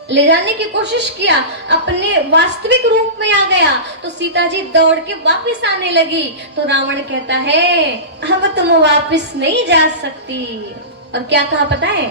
ले जाने की कोशिश किया, अपने वास्तविक रूप में आ गया, तो सीता जी दौड़ के वापस आने लगी। तो रावण कहता है अब तुम वापस नहीं जा सकती। और क्या कहा पता है?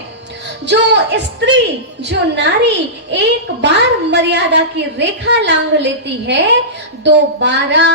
जो स्त्री, जो नारी एक बार मर्यादा की रेखा लांघ लेती है, दोबारा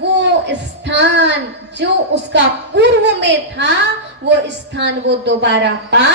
वो स्थान जो उसका पूर्व में था, वो स्थान वो दोबारा पा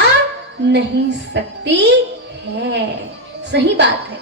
नहीं सकती है। सही बात है।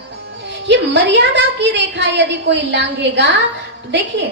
ये मर्यादा की रेखा यदि कोई लांघेगा, तो देखिए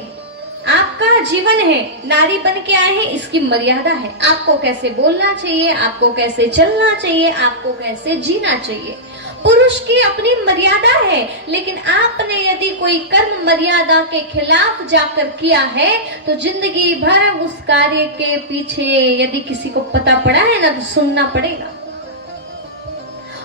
आपका जीवन है, नारी बन के आए हैं, इसकी मर्यादा है। आपको कैसे बोलना चाहिए, आपको कैसे चलना चाहिए, आपको कैसे जीना चाहिए। पुरुष की अपनी मर्यादा है, लेकिन आपने यदि कोई कर्म मर्यादा के खिलाफ जाकर किया है, तो जिंदगी भर उस कार्य के पीछे यदि किसी को पता पड़ा है ना, तो सुनना पड़ेगा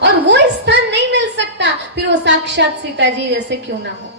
और वो स्थान नहीं मिल सकता, फिर वो साक्षात सीता जी जैसे क्यों ना हो।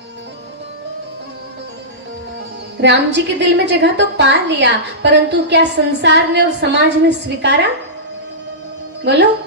राम जी के दिल में जगह तो पा लिया, परंतु क्या संसार ने और समाज ने स्वीकारा? बोलो।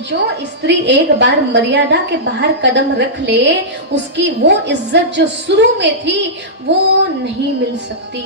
जो स्त्री एक बार मर्यादा के बाहर कदम रख ले, उसकी वो इज्जत जो शुरू में थी वो नहीं मिल सकती।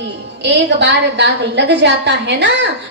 एक बार दाग लग जाता है ना,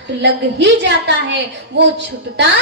तो लग ही जाता है, वो छूटता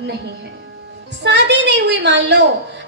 नहीं है। शादी नहीं हुई, मान लो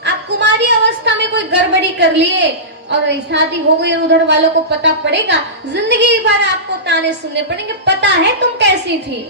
आप कुमारी अवस्था में कोई गड़बड़ी कर लिए और शादी हो गई और उधर वालों को पता पड़ेगा, जिंदगी भर आपको ताने सुनने पड़ेंगे, पता है तुम कैसी थी,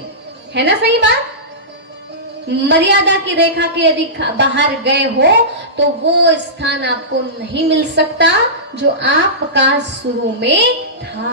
है ना? सही बात। मर्यादा की रेखा के यदि बाहर गए हो, तो वो स्थान आपको नहीं मिल सकता जो आपका शुरू में था।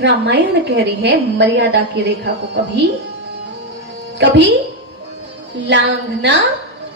रामायण कह रही है मर्यादा की रेखा को कभी कभी लांघना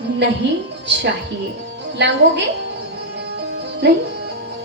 नहीं चाहिए। लांघोगे नहीं?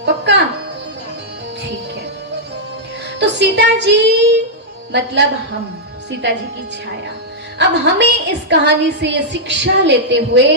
पक्का? ठीक है। तो सीता जी मतलब हम, सीता जी की छाया। अब हमें इस कहानी से ये शिक्षा लेते हुए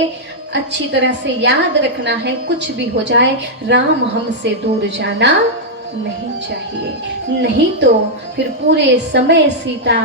अच्छी तरह से याद रखना है, कुछ भी हो जाए राम हमसे दूर जाना नहीं चाहिए, नहीं तो फिर पूरे समय सीता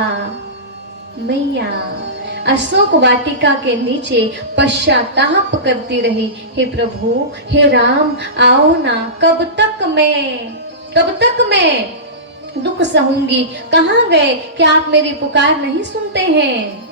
मैया अशोक वाटिका के नीचे पश्चाताप करती रही, हे प्रभु, हे राम, आओ ना, कब तक मैं दुख सहूंगी, कहाँ गए, क्या आप मेरी पुकार नहीं सुनते हैं?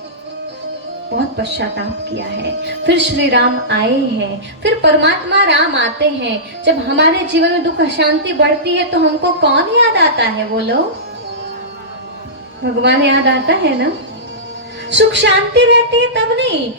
बहुत पश्चाताप किया है। फिर श्री राम आए हैं, फिर परमात्मा राम आते हैं। जब हमारे जीवन में दुख अशांति बढ़ती है तो हमको कौन याद आता है? बोलो, भगवान याद आता है ना। सुख शांति रहती है तब नहीं,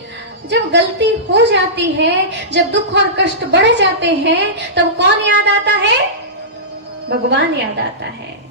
जब गलती हो जाती है, जब दुख और कष्ट बढ़ जाते हैं, तब कौन याद आता है? भगवान याद आता है।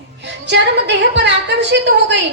चर्म देह पर आकर्षित हो गई,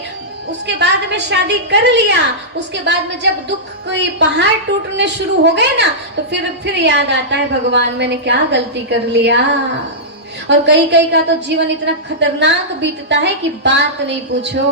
उसके बाद में शादी कर लिया, उसके बाद में जब दुख कोई पहाड़ टूटने शुरू हो गए ना, तो फिर याद आता है भगवान, मैंने क्या गलती कर लिया। और कई का तो जीवन इतना खतरनाक बीतता है कि बात नहीं पूछो।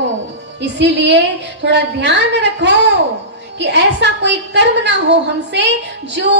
इसीलिए थोड़ा ध्यान रखो कि ऐसा कोई कर्म ना हो हमसे जो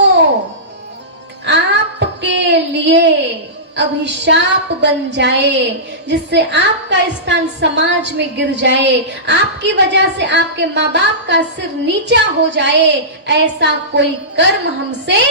आपके लिए अभिशाप बन जाए, जिससे आपका स्थान समाज में गिर जाए, आपकी वजह से आपके माँ बाप का सिर नीचा हो जाए। ऐसा कोई कर्म हमसे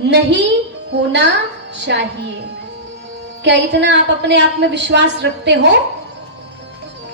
नहीं होना चाहिए। क्या इतना आप अपने आप में विश्वास रखते हो?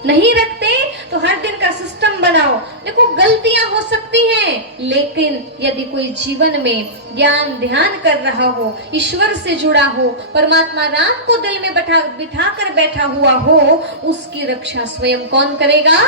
नहीं रखते तो हर दिन का सिस्टम बनाओ। देखो गलतियां हो सकती हैं, लेकिन यदि कोई जीवन में ज्ञान ध्यान कर रहा हो, ईश्वर से जुड़ा हो, परमात्मा राम को दिल में बिठा कर बैठा हुआ हो, उसकी रक्षा स्वयं कौन करेगा?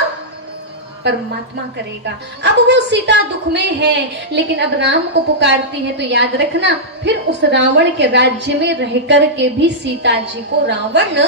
परमात्मा करेगा। अब वो सीता दुख में है, लेकिन अब राम को पुकारती है, तो याद रखना फिर उस रावण के राज्य में रह कर के भी सीता जी को रावण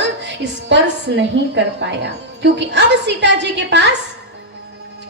स्पर्श नहीं कर पाया, क्योंकि अब सीता जी के पास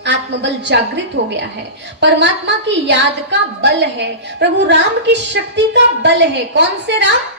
आत्मबल जागृत हो गया है, परमात्मा की याद का बल है, प्रभु राम की शक्ति का बल है। कौन से राम?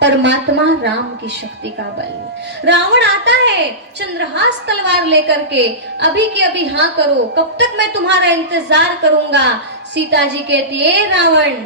परमात्मा राम की शक्ति का बल। रावण आता है चंद्रहास तलवार लेकर के, अभी के अभी हाँ करो, कब तक मैं तुम्हारा इंतजार करूंगा। सीता जी कहती है रावण,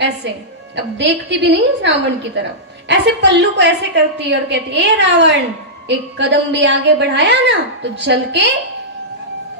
ऐसे अब देखती भी नहीं इस रावण की तरफ, ऐसे पल्लू को ऐसे करती है और कहती है रावण, एक कदम भी आगे बढ़ाया ना तो जल के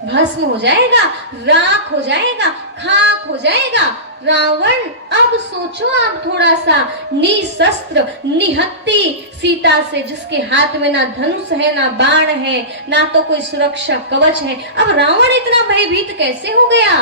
भस्म हो जाएगा, राख हो जाएगा, खाक हो जाएगा। रावण अब सोचो आप थोड़ा सा, निशस्त्र निहत्ती सीता से, जिसके हाथ में ना धनुष है ना बाण है ना तो कोई सुरक्षा कवच है, अब रावण इतना भयभीत कैसे हो गया?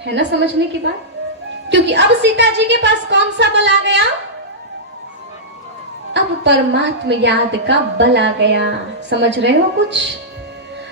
है ना समझने की बात? क्योंकि अब सीता जी के पास कौन सा बल आ गया? अब परमात्मा याद का बल आ गया। समझ रहे हो कुछ?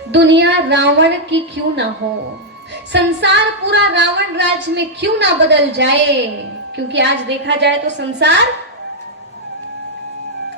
दुनिया रावण की क्यों ना हो, संसार पूरा रावण राज्य में क्यों ना बदल जाए? क्योंकि आज देखा जाए तो संसार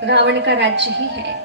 रावण का राज्य ही है।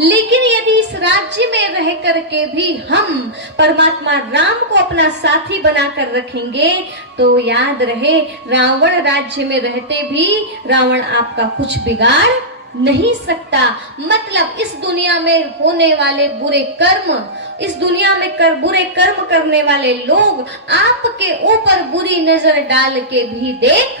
लेकिन यदि इस राज्य में रह करके भी हम परमात्मा राम को अपना साथी बनाकर रखेंगे तो याद रहे, रावण राज्य में रहते भी रावण आपका कुछ बिगाड़ नहीं सकता। मतलब इस दुनिया में होने वाले बुरे कर्म, इस दुनिया में बुरे कर्म करने वाले लोग आपके ऊपर बुरी नजर डाल के भी देख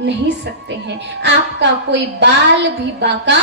नहीं सकते हैं। आपका कोई बाल भी बाका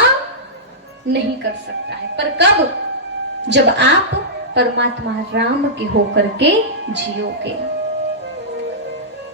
नहीं कर सकता है। पर कब? जब आप परमात्मा राम के होकर के जियोगे।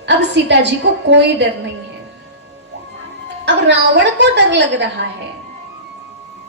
अब सीता जी को कोई डर नहीं है। अब रावण को डर लग रहा है।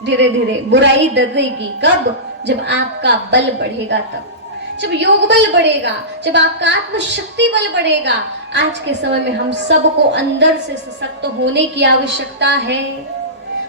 धीरे धीरे बुराई डरेगी। कब? जब आपका बल बढ़ेगा, तब जब योग बल बढ़ेगा, जब आपका आत्मशक्ति बल बढ़ेगा। आज के समय में हम सबको अंदर से सशक्त होने की आवश्यकता है।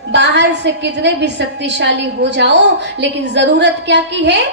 बाहर से कितने भी शक्तिशाली हो जाओ, लेकिन जरूरत क्या की है?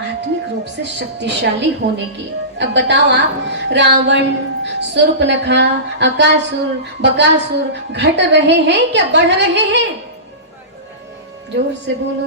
आत्मिक रूप से शक्तिशाली होने की। अब बताओ आप, रावण, शूर्पणखा, अकासुर, बकासुर घट रहे हैं क्या बढ़ रहे हैं? जोर से बोलो।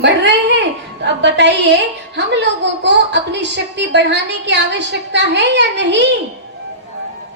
बढ़ रहे हैं। तो अब बताइए, हम लोगों को अपनी शक्ति बढ़ाने की आवश्यकता है या नहीं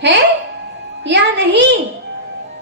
है? या नहीं?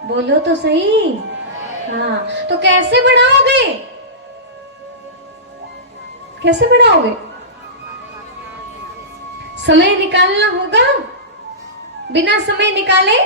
बोलो तो सही। हाँ, तो कैसे बढ़ाओगे? कैसे बढ़ाओगे? समय निकालना होगा। बिना समय निकाले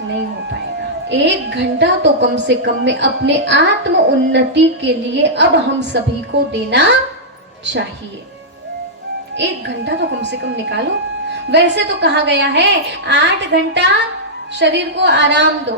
नहीं हो पाएगा। 1 घंटा तो कम से कम में अपने आत्म उन्नति के लिए अब हम सभी को देना चाहिए। 1 घंटा तो कम से कम निकालो। वैसे तो कहा गया है 8 घंटा शरीर को आराम दो,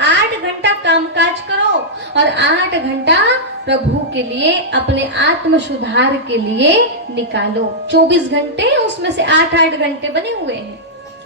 8 घंटा कामकाज करो और 8 घंटा प्रभु के लिए, अपने आत्म सुधार के लिए निकालो। 24 घंटे, उसमें से 8-8 घंटे बने हुए हैं।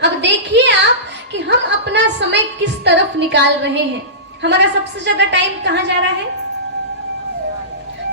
अब देखिए आप कि हम अपना समय किस तरफ निकाल रहे हैं। हमारा सबसे ज्यादा टाइम कहाँ जा रहा है?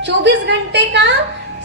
24 घंटे का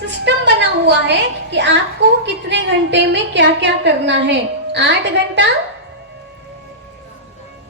सिस्टम बना हुआ है कि आपको कितने घंटे में क्या क्या करना है। 8 घंटा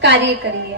कार्य करिए,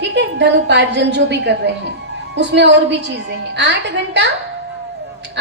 ठीक है, धनुपार्जन जो भी कर रहे हैं उसमें और भी चीजें हैं। 8 घंटा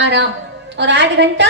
आराम और 8 घंटा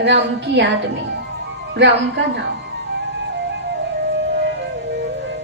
राम की याद में, राम का नाम।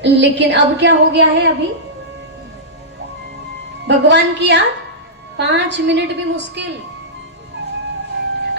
लेकिन अब क्या हो गया है? अभी भगवान की याद 5 मिनट भी मुश्किल।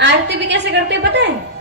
आरती भी कैसे करते हैं पता है?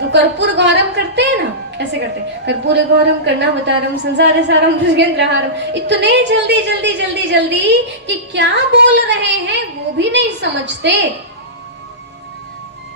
तो कर्पूर गौरम करते हैं ना, ऐसे करते हैं, कर्पूर गौरम कर्णावतारम संसार सारम भुजगेंद्रहारम। इतने जल्दी जल्दी जल्दी जल्दी कि क्या बोल रहे हैं वो भी नहीं समझते।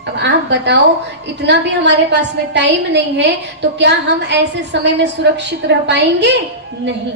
अब आप बताओ, इतना भी हमारे पास में टाइम नहीं है तो क्या हम ऐसे समय में सुरक्षित रह पाएंगे? नहीं।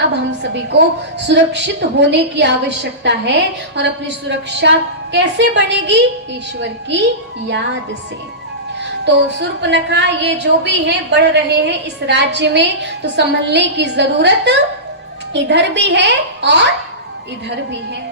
अब हम सभी को सुरक्षित होने की आवश्यकता है। और अपनी सुरक्षा कैसे बनेगी? ईश्वर की याद से। तो शूर्पणखा ये जो भी हैं बढ़ रहे हैं इस राज्य में, तो संभलने की जरूरत इधर भी है और इधर भी है,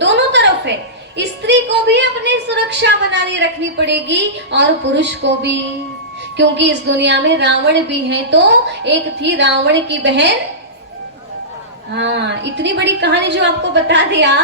दोनों तरफ है। स्त्री को भी अपनी सुरक्षा बनानी रखनी पड़ेगी और पुरुष को भी, क्योंकि इस दुनिया में रावण भी हैं। तो एक थी रावण की बहन। हाँ, इतनी बड़ी कहानी जो आपको बता दिया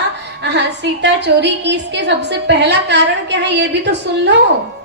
सीता चोरी की, इसके सबसे पहला कारण क्या है ये भी तो सुन लो।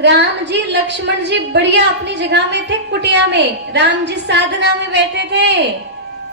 राम जी लक्ष्मण जी बढ़िया अपनी जगह में थे, कुटिया में। राम जी साधना में बैठे थे।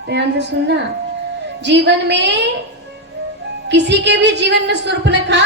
ध्यान से सुनना। जीवन में किसी के भी जीवन में शूर्पणखा,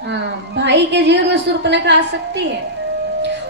हाँ, भाई के जीवन में शूर्पणखा आ सकती है।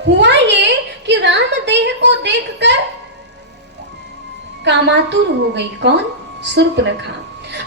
हुआ ये कि राम देह को देखकर कामातुर हो गई। कौन? शूर्पणखा।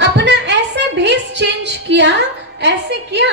अपना ऐसे भेष चेंज किया, ऐसे किया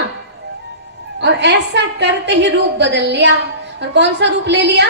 और ऐसा करते ही रूप बदल लिया। और कौन सा रूप ले लिया?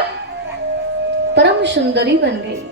परम सुंदरी बन गई।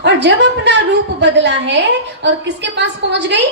और जब अपना रूप बदला है और किसके पास पहुंच गई?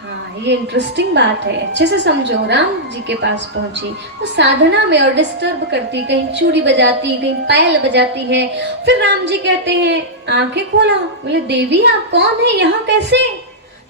हाँ, ये इंटरेस्टिंग बात है, अच्छे से समझो। राम जी के पास पहुंची, वो साधना में और डिस्टर्ब करती, कहीं चूड़ी बजाती, कहीं पायल बजाती है। फिर राम जी कहते हैं, आंखें खोला। बोले, देवी आप कौन है, यहाँ कैसे?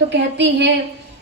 तो कहती हैं,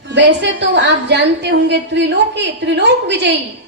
वैसे तो आप जानते होंगे त्रिलोक विजयी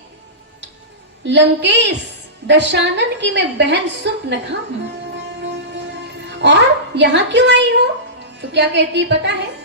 लंकेश दशानन की मैं बहन शूर्पणखा हूं। और यहाँ क्यों आई हो? तो क्या कहती पता है?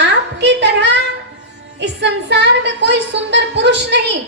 आपकी तरह इस संसार में कोई सुंदर पुरुष नहीं।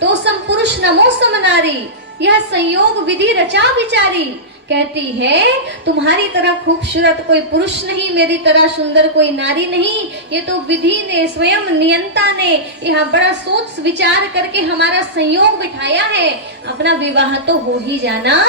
तो सम पुरुष नमो सम नारी, यह संयोग विधि रचा विचारी। कहती है, तुम्हारी तरह खूबसूरत कोई पुरुष नहीं, मेरी तरह सुंदर कोई नारी नहीं। ये तो विधि ने, स्वयं नियंता ने यहाँ बड़ा सोच विचार करके हमारा संयोग बिठाया है। अपना विवाह तो हो ही जाना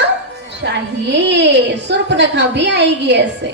चाहिए। शूर्पणखा भी आएगी ऐसे।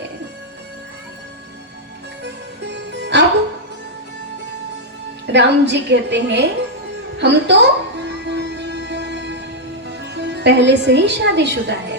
अब राम जी कहते हैं, हम तो पहले से ही शादीशुदा है।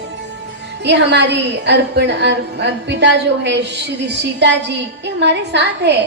ये हमारी अर्पिता जो है श्री सीता जी, ये हमारे साथ है।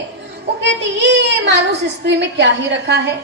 वो कहती, ये मानुष स्त्री में क्या ही रखा है,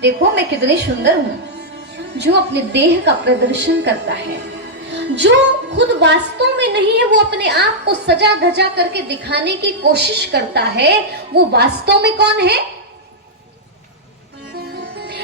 देखो मैं कितनी सुंदर हूँ। जो अपने देह का प्रदर्शन करता है, जो खुद वास्तव में नहीं है, वो अपने आप को सजा धजा करके दिखाने की कोशिश करता है, वो वास्तव में कौन है?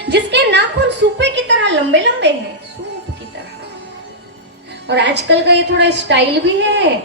जिसके नाखून सूपे की तरह लंबे लंबे हैं, सूप की तरह। और आजकल का ये थोड़ा स्टाइल भी है।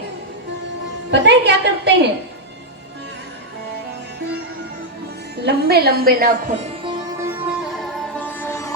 पता है क्या करते हैं? लंबे लंबे नाखून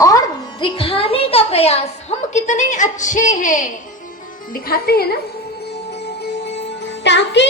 और दिखाने का प्रयास, हम कितने अच्छे हैं दिखाते हैं ना, ताकि,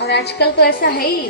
और आजकल तो ऐसा है ही।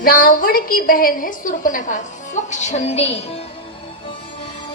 रावण की बहन है शूर्पणखा, स्वच्छंदी,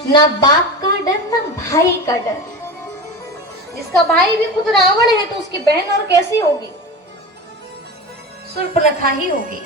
ना बाप का डर ना भाई का डर। जिसका भाई भी खुद रावण है तो उसकी बहन और कैसी होगी? शूर्पणखा ही होगी।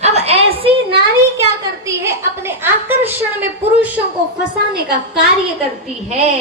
अब ऐसी नारी क्या करती है? अपने आकर्षण में पुरुषों को फंसाने का कार्य करती है।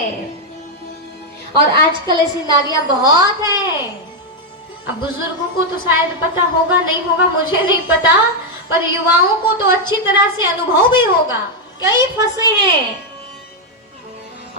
और आजकल ऐसी नारियां बहुत हैं। अब बुजुर्गों को तो शायद पता होगा, नहीं होगा मुझे नहीं पता, पर युवाओं को तो अच्छी तरह से अनुभव भी होगा। कई फंसे हैं।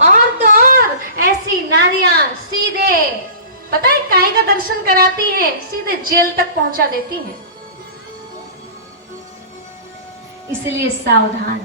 और तो और ऐसी नारियां सीधे, पता है काय का दर्शन कराती हैं, सीधे जेल तक पहुंचा देती हैं। इसलिए सावधान।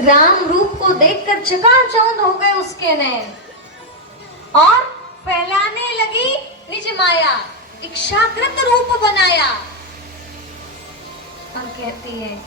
राम रूप को देखकर चकाचौंध हो गए उसके नैन और फैलाने लगी निज माया, इच्छाकृत रूप बनाया। और कहती है,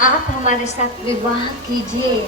आप हमारे साथ विवाह कीजिए।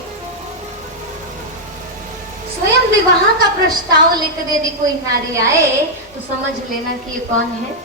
स्वयं विवाह का प्रस्ताव लेकर यदि कोई नारी आए तो समझ लेना कि ये कौन है।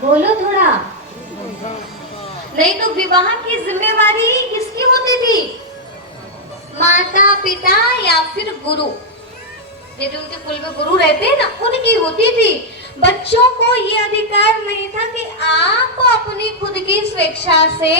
बोलो थोड़ा। नहीं तो विवाह की जिम्मेवारी किसकी होती थी? माता पिता या फिर गुरु, यदि उनके कुल में गुरु रहते हैं ना, उनकी होती थी। बच्चों को ये अधिकार नहीं था कि आप अपनी खुद की स्वेच्छा से,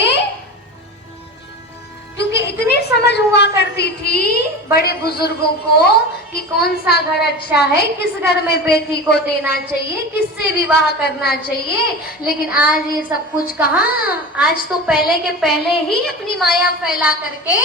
क्योंकि इतनी समझ हुआ करती थी बड़े बुजुर्गों को कि कौन सा घर अच्छा है, किस घर में बेटी को देना चाहिए, किससे विवाह करना चाहिए। लेकिन आज ये सब कुछ कहाँ, आज तो पहले के पहले ही अपनी माया फैला करके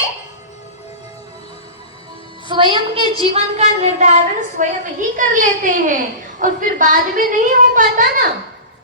स्वयं के जीवन का निर्धारण स्वयं ही कर लेते हैं। और फिर बाद में नहीं हो पाता ना,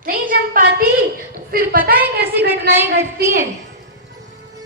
नहीं जम पाती, तो फिर पता है कैसी घटनाएं घटती हैं।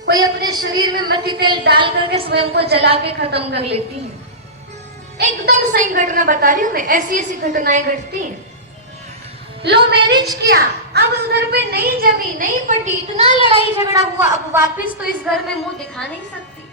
कोई अपने शरीर में मट्टी तेल डाल करके स्वयं को जला के खत्म कर लेती है। एकदम सही घटना बता रही हूँ मैं, ऐसी ऐसी घटनाएं घटती हैं। लो मैरिज किया, अब उधर पे नहीं जमी, नहीं पटी, इतना लड़ाई झगड़ा हुआ, अब वापस तो इस घर में मुंह दिखा नहीं सकती।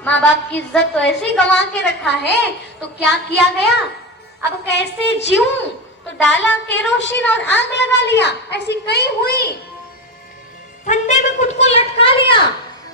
माँ बाप की इज्जत तो ऐसे ही गंवा के रखा है, तो क्या किया गया, अब कैसे जीऊं, तो डाला केरोसिन और आग लगा लिया। ऐसी कई हुई, फंदे में खुद को लटका लिया।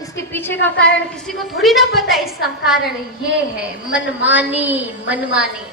इसके पीछे का कारण किसी को थोड़ी ना पता, इसका कारण ये है मनमानी, मनमानी।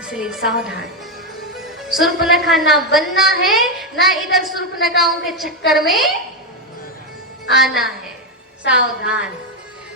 इसलिए सावधान, शूर्पणखा ना बनना है, ना इधर शूर्पणखाओं के चक्कर में आना है। सावधान,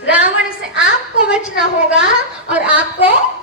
रावण से आपको बचना होगा और आपको।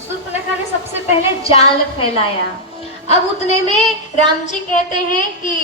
शूर्पणखा ने सबसे पहले जाल फैलाया। अब उतने में राम जी कहते हैं कि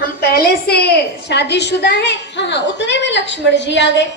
हम पहले से शादीशुदा हैं। हाँ, उतने में लक्ष्मण जी आ गए।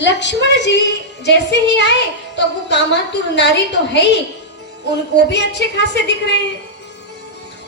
लक्ष्मण जी जैसे ही आए तो वो कामातुर नारी तो है ही, उनको भी अच्छे खासे दिख रहे हैं।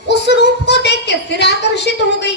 उस रूप को देख के फिर आकर्षित हो गई।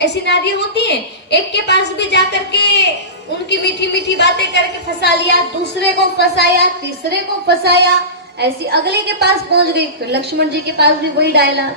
ऐसी नारी होती हैं, एक के पास भी जाकर के उनकी मीठी मीठी बातें करके फंसा लिया, दूसरे को फंसाया, तीसरे को फंसाया, ऐसी अगले के पास पहुंच गई। फिर लक्ष्मण जी के पास भी वही डायलॉग,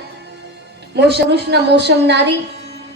मोशम मोशम नारी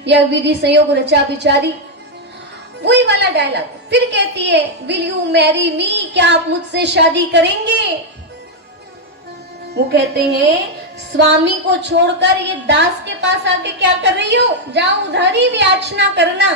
या विधि संयोग रचा बिचारी, वही वाला डायलॉग। फिर कहती है विल यू मैरी मी, क्या आप मुझसे शादी करेंगे। वो कहते हैं स्वामी को छोड़कर ये दास के पास आके क्या कर रही हो, जाओ उधर ही याचना करना।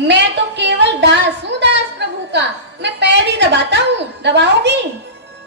मैं तो केवल दास हूँ, दास प्रभु का, मैं पैर ही दबाता हूँ, दबाओगी।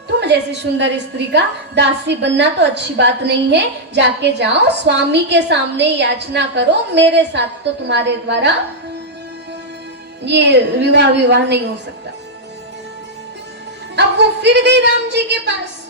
तुम जैसी सुंदर स्त्री का दासी बनना तो अच्छी बात नहीं है, जाके जाओ स्वामी के सामने याचना करो, मेरे साथ तो तुम्हारे द्वारा ये विवाह नहीं हो सकता। अब वो फिर गई राम जी के पास,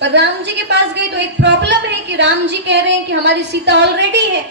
पर राम जी के पास गई तो एक प्रॉब्लम है कि राम जी कह रहे हैं कि हमारी सीता ऑलरेडी है,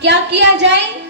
क्या किया जाए।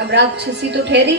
अब राक्षसी तो ठहरी,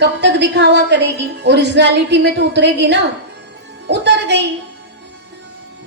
कब तक दिखावा करेगी, ओरिजिनलिटी में तो उतरेगी ना। उतर गई,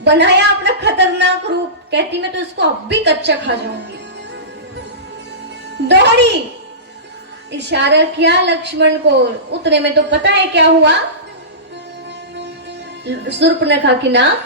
बनाया अपना खतरनाक रूप, कहती मैं तो इसको अब भी कच्चा खा जाऊंगी। दौड़ी, इशारा किया लक्ष्मण को, उतने में तो पता है क्या हुआ, शूर्पणखा की नाक,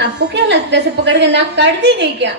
आपको क्या लगता है ऐसे पकड़ के नाक काट दी गई क्या।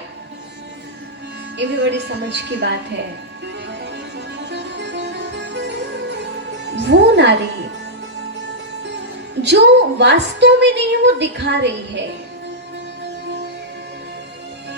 ये भी बड़ी समझ की बात है। वो नारी जो वास्तव में नहीं है वो दिखा रही है,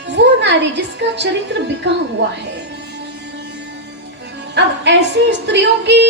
वो नारी जिसका चरित्र बिका हुआ है। अब ऐसी स्त्रियों की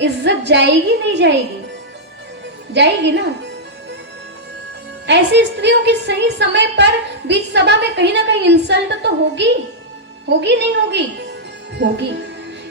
इज्जत जाएगी नहीं जाएगी, जाएगी ना। ऐसी स्त्रियों की सही समय पर बीच सभा में कहीं ना कहीं इंसल्ट तो होगी, होगी नहीं होगी, होगी।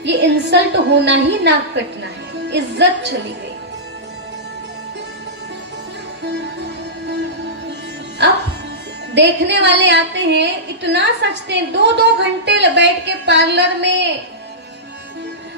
ये इंसल्ट होना ही नाक कटना है, इज्जत चली गई। अब देखने वाले आते हैं, इतना सचते हैं, 2-2 घंटे बैठ के पार्लर में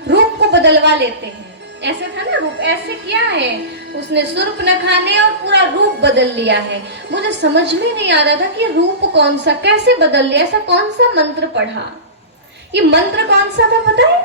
रूप को बदलवा लेते हैं। ऐसे था ना रूप, ऐसे किया है उसने शूर्पणखा ने और पूरा रूप बदल लिया है। मुझे समझ में नहीं आ रहा था कि रूप कौन सा, कैसे बदल लिया, ऐसा कौन सा मंत्र पढ़ा, ये मंत्र कौन सा था पता है।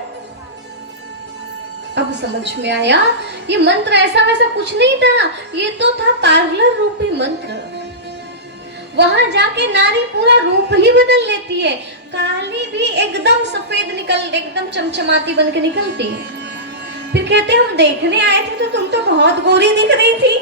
अब समझ में आया, ये मंत्र ऐसा वैसा कुछ नहीं था, ये तो था पार्लर रूपी मंत्र। वहां जाके नारी पूरा रूप ही बदल लेती है, काली भी एकदम सफेद निकल, एकदम चमचमाती बन के निकलती है। फिर कहते हम देखने आए थे तो तुम तो बहुत गोरी दिख रही थी,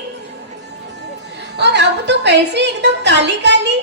और अब तो कैसे एकदम काली काली।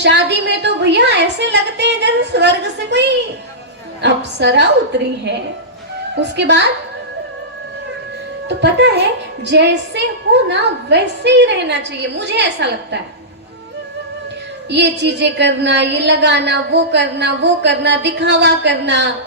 शादी में तो भैया ऐसे लगते हैं जैसे स्वर्ग से कोई अप्सरा उतरी है। उसके बाद तो पता है जैसे हो ना वैसे ही रहना चाहिए, मुझे ऐसा लगता है। ये चीजें करना, ये लगाना, वो करना, वो करना, दिखावा करना,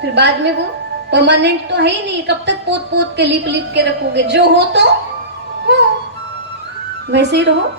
फिर बाद में वो परमानेंट तो है ही नहीं। कब तक पोत पोत के लिप लिप के रखोगे, जो हो तो हो, वैसे ही रहो।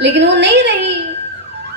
लेकिन वो नहीं रही।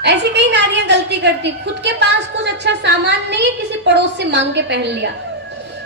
ऐसी कई नारियां गलती करती, खुद के पास कुछ अच्छा सामान नहीं है, किसी पड़ोस से मांग के पहन लिया,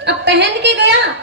अब पहन के गया,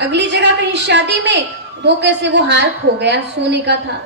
अगली जगह कहीं शादी में धोखे से वो हार खो गया, सोने का था।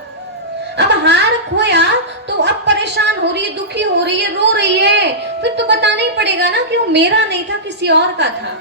अब हार खोया तो अब परेशान हो रही है, दुखी हो रही है, रो रही है, फिर तो बताना ही पड़ेगा ना कि वो मेरा नहीं था, किसी और का था।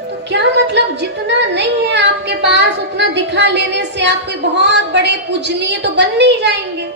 तो क्या मतलब, जितना नहीं है आपके पास उतना दिखा लेने से आप कोई बहुत बड़े पूजनीय तो बन नहीं जाएंगे,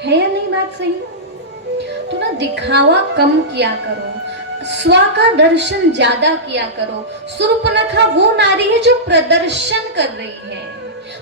है या नहीं बात सही? तो ना दिखावा कम किया करो, स्व का दर्शन ज्यादा किया करो। शूर्पणखा वो नारी है जो प्रदर्शन कर रही है,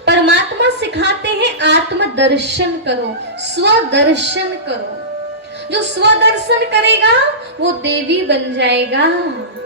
परमात्मा सिखाते हैं आत्म दर्शन करो, स्व दर्शन करो। जो स्व दर्शन करेगा वो देवी बन जाएगा,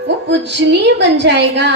वो पूजनीय बन जाएगा,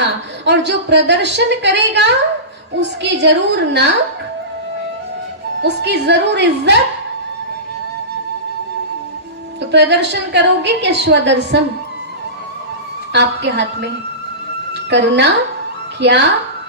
और जो प्रदर्शन करेगा उसकी जरूर नाक, उसकी जरूर इज्जत। तो प्रदर्शन करोगे क्या स्वदर्शन? आपके हाथ में करना क्या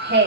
है,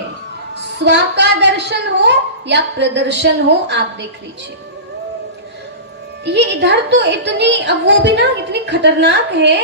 स्व का दर्शन हो या प्रदर्शन हो, आप देख लीजिए। ये इधर तो इतनी, अब वो भी ना इतनी खतरनाक है,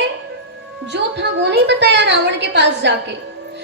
जो था वो नहीं बताया रावण के पास जाके।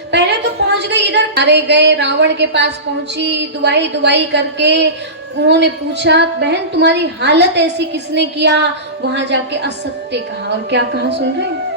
पहले तो पहुंच गई इधर, मारे गए, रावण के पास पहुंची, दुआई दुआई करके उन्होंने पूछा बहन तुम्हारी हालत ऐसी किसने किया? वहां जाके असत्य कहा, और क्या कहा सुन रहे हैं?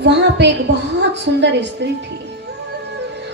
वहां पे एक बहुत सुंदर स्त्री थी,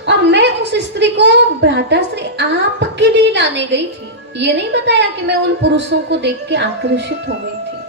और मैं उस स्त्री को भ्राताश्री आपके लिए लाने गई थी। ये नहीं बताया कि मैं उन पुरुषों को देख के आकर्षित हो गई थी,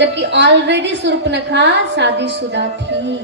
जबकि ऑलरेडी शूर्पणखा शादीशुदा थी।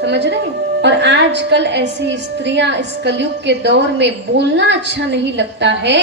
समझ रहे? और आजकल ऐसी स्त्रियां इस कलयुग के दौर में बोलना अच्छा नहीं लगता है,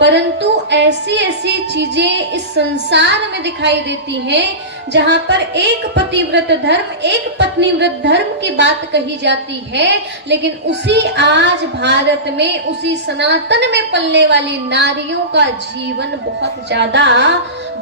परंतु ऐसी ऐसी चीजें इस संसार में दिखाई देती हैं जहां पर एक पतिव्रत धर्म, एक पत्नीव्रत धर्म की बात कही जाती है, लेकिन उसी आज भारत में, उसी सनातन में पलने वाली नारियों का जीवन बहुत ज्यादा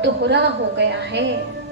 दोहरा हो गया है।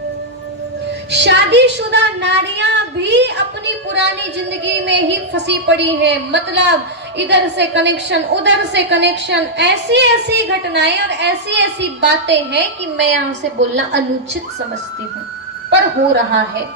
शादीशुदा नारियां भी अपनी पुरानी जिंदगी में ही फंसी पड़ी हैं, मतलब इधर से कनेक्शन, उधर से कनेक्शन, ऐसी ऐसी घटनाएं और ऐसी ऐसी बातें हैं कि मैं यहां से बोलना अनुचित समझती हूँ, पर हो रहा है।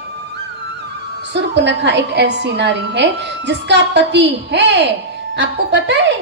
शूर्पणखा एक ऐसी नारी है जिसका पति है, आपको पता है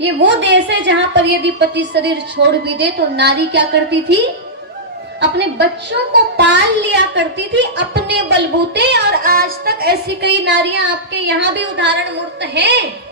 ये वो देश है जहां पर यदि पति शरीर छोड़ भी दे तो नारी क्या करती थी? अपने बच्चों को पाल लिया करती थी अपने बलबूते। और आज तक ऐसी कई नारियां आपके यहाँ भी उदाहरण मूर्त हैं,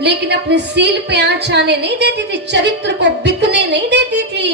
लेकिन अपने सील पे आंच आने नहीं देती थी, चरित्र को बिकने नहीं देती थी।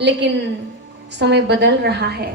लेकिन समय बदल रहा है,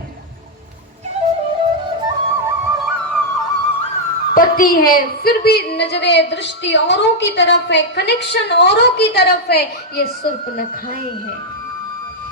पति है फिर भी नजरे दृष्टि औरों की तरफ है, कनेक्शन औरों की तरफ है। ये शूर्पणखाएं हैं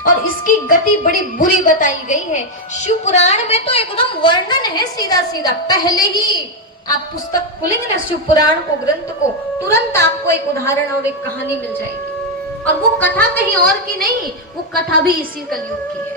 और इसकी गति बड़ी बुरी बताई गई है। शिव पुराण में तो एकदम वर्णन है सीधा सीधा, पहले ही आप पुस्तक खोलेंगे ना शिव पुराण को, ग्रंथ को, तुरंत आपको एक उदाहरण और एक कहानी मिल जाएगी। और वो कथा कहीं और की नहीं, वो कथा भी इसी कलयुग की है।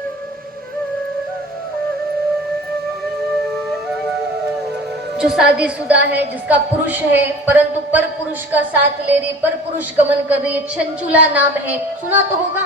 जो शादीशुदा है, जिसका पुरुष है परंतु पर पुरुष का साथ ले रही, पर पुरुष गमन कर रही है, चंचुला नाम है, सुना तो होगा,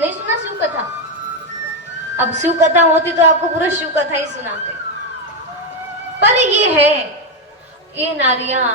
नहीं सुना शिव कथा? अब शिव कथा होती तो आपको पूरा शिव कथा ही सुनाते। पर ये है, ये नारियां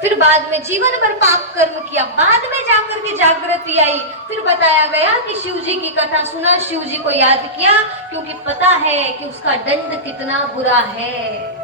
फिर बाद में जीवन भर पाप कर्म किया, बाद में जाकर के जागृति आई, फिर बताया गया कि शिव जी की कथा सुना, शिव जी को याद किया, क्योंकि पता है कि उसका दंड कितना बुरा है।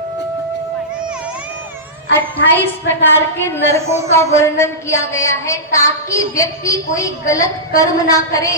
28 प्रकार के नरकों का वर्णन किया गया है ताकि व्यक्ति कोई गलत कर्म ना करे।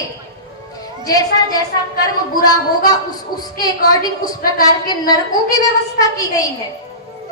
जैसा जैसा कर्म बुरा होगा उसके अकॉर्डिंग उस प्रकार के नरकों की व्यवस्था की गई है।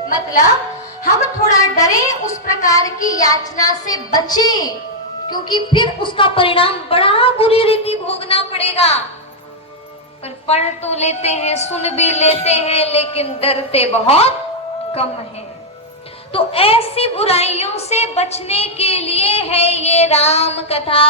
मतलब हम थोड़ा डरे, उस प्रकार की याचना से बचें, क्योंकि फिर उसका परिणाम बड़ा बुरी रीति भोगना पड़ेगा। पर पढ़ तो लेते हैं, सुन भी लेते हैं, लेकिन डरते बहुत कम हैं। तो ऐसी बुराइयों से बचने के लिए है ये राम कथा,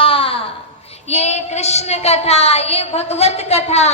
ये कृष्ण कथा, ये भगवत कथा।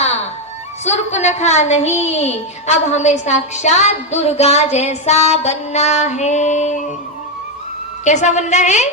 शूर्पणखा नहीं, अब हमें साक्षात दुर्गा जैसा बनना है। कैसा बनना है?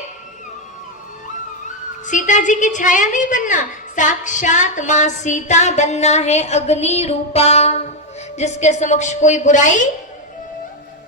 सीता जी की छाया नहीं बनना, साक्षात मां सीता बनना है, अग्नि रूपा, जिसके समक्ष कोई बुराई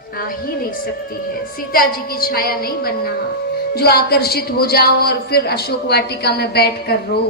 आ ही नहीं सकती है। सीता जी की छाया नहीं बनना जो आकर्षित हो जाओ और फिर अशोक वाटिका में बैठकर रो।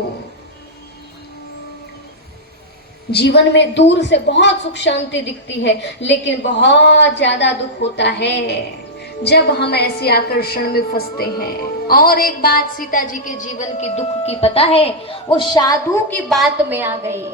जीवन में दूर से बहुत सुख शांति दिखती है, लेकिन बहुत ज्यादा दुख होता है जब हम ऐसे आकर्षण में फंसते हैं। और एक बात सीता जी के जीवन की दुख की पता है, वो साधु की बात में आ गई।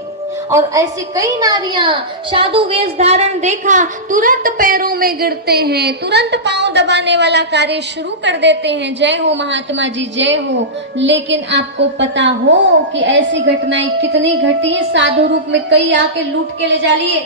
और ऐसी कई नारियां साधु वेश धारण देखा तुरंत पैरों में गिरते हैं, तुरंत पांव दबाने वाला कार्य शुरू कर देते हैं, जय हो महात्मा जी जय हो। लेकिन आपको पता हो कि ऐसी घटनाएं कितनी घटी, साधु रूप में कई आके लूट के ले जा लिए।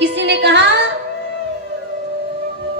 किसी ने कहा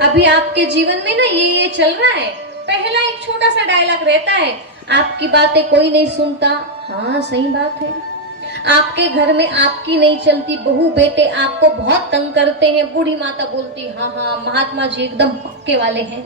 अभी आपके जीवन में ना ये चल रहा है, पहला एक छोटा सा डायलॉग रहता है, आपकी बातें कोई नहीं सुनता। हाँ सही बात है, आपके घर में आपकी नहीं चलती, बहू बेटे आपको बहुत तंग करते हैं, बूढ़ी माता बोलती हाँ हाँ महात्मा जी एकदम पक्के वाले हैं।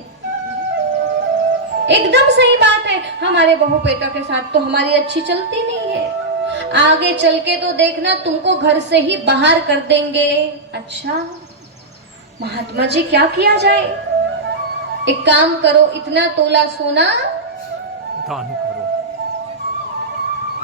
एकदम सही बात है, हमारे बहू बेटा के साथ तो हमारी अच्छी चलती नहीं है, आगे चल के तो देखना तुमको घर से ही बाहर कर देंगे। अच्छा महात्मा जी क्या किया जाए? एक काम करो, इतना तोला सोना दान करो,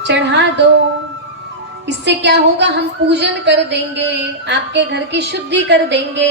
चढ़ा दो, इससे क्या होगा हम पूजन कर देंगे, आपके घर की शुद्धि कर देंगे,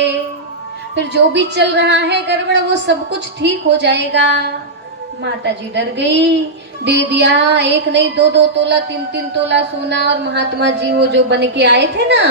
फिर जो भी चल रहा है गड़बड़ वो सब कुछ ठीक हो जाएगा। माता जी डर गई, दे दिया, एक नहीं दो दो तोला, तीन तीन तोला सोना। और महात्मा जी वो जो बन के आए थे ना,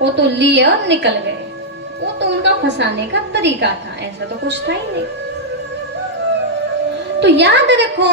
वो तो लिए और निकल गए। वो तो उनका फंसाने का तरीका था, ऐसा तो कुछ था ही नहीं। तो याद रखो,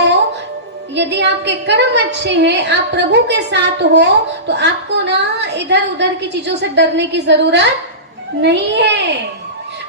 यदि आपके कर्म अच्छे हैं, आप प्रभु के साथ हो, तो आपको ना इधर उधर की चीजों से डरने की जरूरत नहीं है।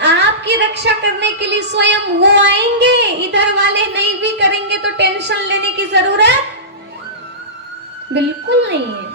आपकी रक्षा करने के लिए स्वयं वो आएंगे, इधर वाले नहीं भी करेंगे तो टेंशन लेने की जरूरत बिल्कुल नहीं है।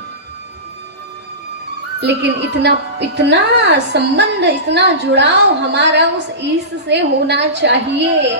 लेकिन इतना संबंध, इतना जुड़ाव हमारा उस ईश से होना चाहिए,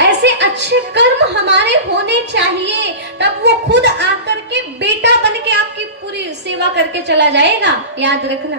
ऐसे अच्छे कर्म हमारे होने चाहिए, तब वो खुद आकर के बेटा बन के आपकी पूरी सेवा करके चला जाएगा। याद रखना,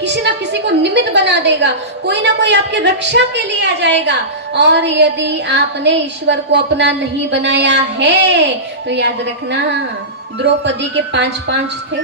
किसी ना किसी को निमित्त बना देगा, कोई ना कोई आपकी रक्षा के लिए आ जाएगा। और यदि आपने ईश्वर को अपना नहीं बनाया है तो याद रखना, द्रौपदी के 5 थे,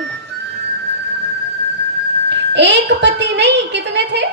एक पति नहीं, कितने थे?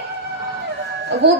वो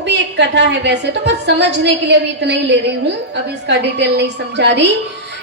भी एक कथा है वैसे तो, पर समझने के लिए अभी इतना ही ले रही हूँ, अभी इसका डिटेल नहीं समझा रही।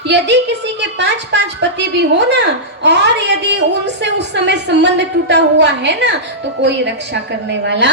यदि किसी के 5 पति भी हो ना, और यदि उनसे उस समय संबंध टूटा हुआ है ना, तो कोई रक्षा करने वाला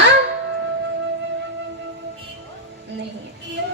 नहीं है।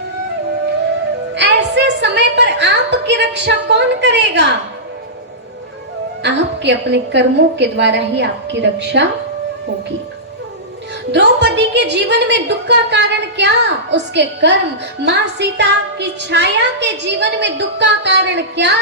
ऐसे समय पर आपकी रक्षा कौन करेगा? आपके अपने कर्मों के द्वारा ही आपकी रक्षा होगी। द्रौपदी के जीवन में दुख का कारण क्या? उसके कर्म। मां सीता की छाया के जीवन में दुख का कारण क्या?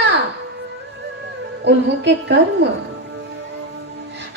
उन्होंने कर्म।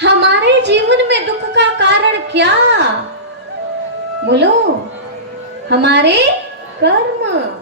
हमारे जीवन में दुख का कारण क्या? बोलो, हमारे कर्म।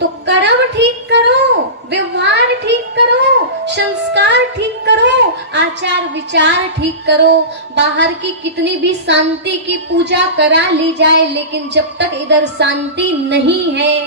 तो कर्म ठीक करो, व्यवहार ठीक करो, संस्कार ठीक करो, आचार विचार ठीक करो। बाहर की कितनी भी शांति की पूजा करा ली जाए, लेकिन जब तक इधर शांति नहीं है,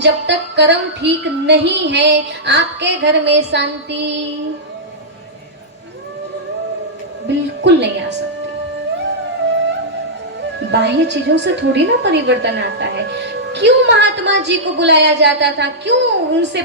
जब तक कर्म ठीक नहीं है, आपके घर में शांति बिल्कुल नहीं आ सकती। बाह्य चीजों से थोड़ी ना परिवर्तन आता है। क्यों महात्मा जी को बुलाया जाता था, क्यों उनसे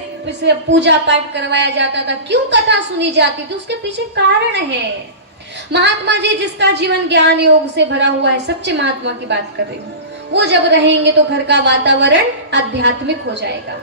पूजा पाठ करवाया जाता था, क्यों कथा सुनी जाती थी? उसके पीछे कारण है। महात्मा जी जिसका जीवन ज्ञान योग से भरा हुआ है, सच्चे महात्मा की बात कर रही हूँ, वो जब रहेंगे तो घर का वातावरण आध्यात्मिक हो जाएगा।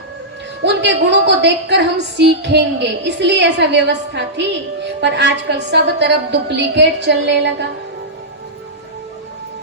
उनके गुणों को देखकर हम सीखेंगे, इसलिए ऐसा व्यवस्था थी। पर आजकल सब तरफ डुप्लीकेट चलने लगा,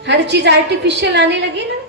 हर चीज आर्टिफिशियल आने लगी ना।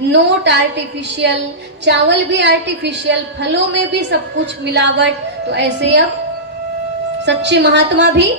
नोट आर्टिफिशियल, चावल भी आर्टिफिशियल, फलों में भी सब कुछ मिलावट। तो ऐसे अब सच्चे महात्मा भी।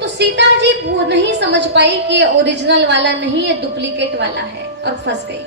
तो सीता जी वो नहीं समझ पाई कि ये ओरिजिनल वाला नहीं, ये डुप्लीकेट वाला है, और फंस गई।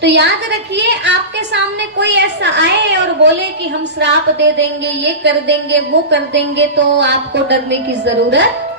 तो याद रखिए, आपके सामने कोई ऐसा आए और बोले कि हम श्राप दे देंगे, ये कर देंगे, वो कर देंगे, तो आपको डरने की जरूरत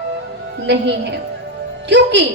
नहीं है, क्योंकि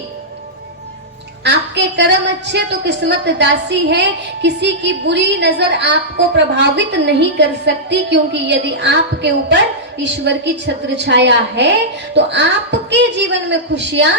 आपके कर्म अच्छे तो किस्मत दासी है। किसी की बुरी नजर आपको प्रभावित नहीं कर सकती, क्योंकि यदि आपके ऊपर ईश्वर की छत्र छाया है तो आपके जीवन में खुशियां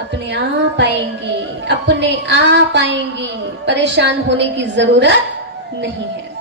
अपने आप आएंगी, अपने आप आएंगी। परेशान होने की जरूरत नहीं है।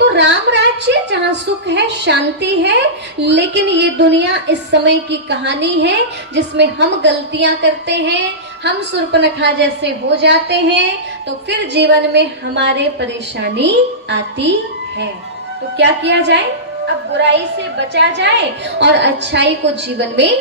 तो राम राज्य जहाँ सुख है, शांति है, लेकिन ये दुनिया इस समय की कहानी है जिसमें हम गलतियां करते हैं, हम शूर्पणखा जैसे हो जाते हैं, तो फिर जीवन में हमारे परेशानी आती है। तो क्या किया जाए? अब बुराई से बचा जाए और अच्छाई को जीवन में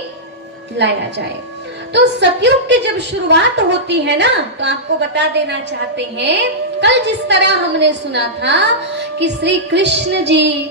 लाया जाए। तो सतयुग की जब शुरुआत होती है ना, तो आपको बता देना चाहते हैं, कल जिस तरह हमने सुना था कि श्री कृष्ण जी,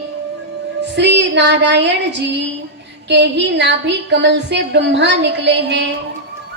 श्री नारायण जी के ही नाभि कमल से ब्रह्मा निकले हैं,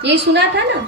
ये सुना था ना।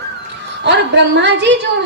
और ब्रह्मा जी जो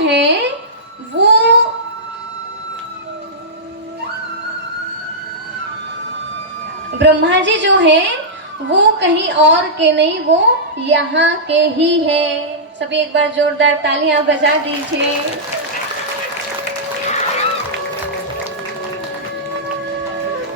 हैं वो कहीं और के नहीं, वो यहाँ के ही हैं। सभी एक बार जोरदार तालियां बजा दीजिए।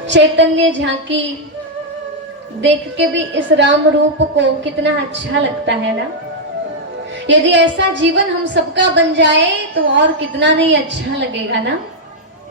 चैतन्य झांकी देख के भी इस राम रूप को कितना अच्छा लगता है ना। यदि ऐसा जीवन हम सबका बन जाए तो और कितना नहीं अच्छा लगेगा ना,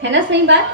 है ना? सही बात।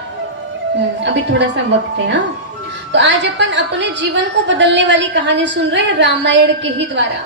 अभी थोड़ा सा वक्त है। हाँ, तो आज अपन अपने जीवन को बदलने वाली कहानी सुन रहे हैं रामायण के ही द्वारा।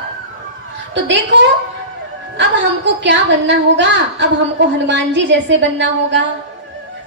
तो देखो, अब हमको क्या बनना होगा? अब हमको हनुमान जी जैसे बनना होगा,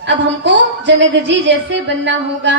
अब हमको जनक जी जैसे बनना होगा,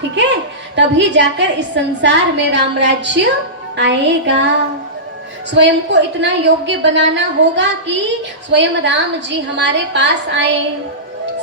ठीक है? तभी जाकर इस संसार में राम राज्य आएगा। स्वयं को इतना योग्य बनाना होगा कि स्वयं राम जी हमारे पास आए।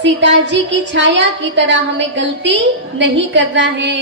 सीता जी की छाया की तरह हमें गलती नहीं करना है।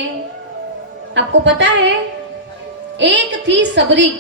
आपको पता है, एक थी सबरी,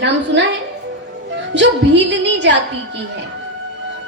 नाम सुना है, जो भीलनी जाति की है,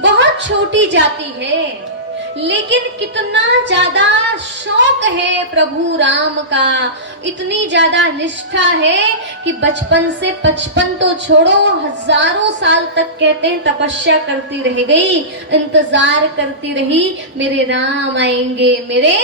बहुत छोटी जाति है, लेकिन कितना ज्यादा शौक है प्रभु राम का, इतनी ज्यादा निष्ठा है कि बचपन से 55 तो छोड़ो, हजारों साल तक कहते हैं तपस्या करती रह गई, इंतजार करती रही, मेरे राम आएंगे, मेरे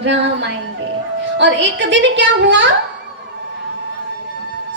राम आएंगे। और एक दिन क्या हुआ?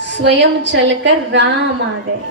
स्वयं चलकर राम आ गए।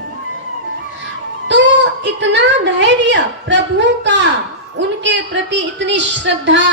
तो इतना धैर्य प्रभु का, उनके प्रति इतनी श्रद्धा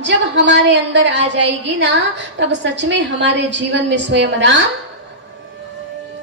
जब हमारे अंदर आ जाएगी ना, तब सच में हमारे जीवन में स्वयं राम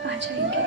आ जाएंगे।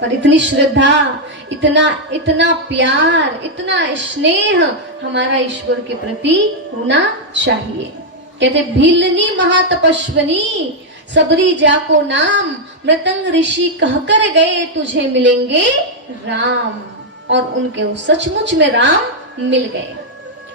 पर इतनी श्रद्धा, इतना इतना प्यार, इतना स्नेह हमारा ईश्वर के प्रति होना चाहिए। कहते भीलनी महातपस्वनी सबरी जाको नाम, मृतंग ऋषि कहकर गए तुझे मिलेंगे राम। और उनके सचमुच में राम मिल गए।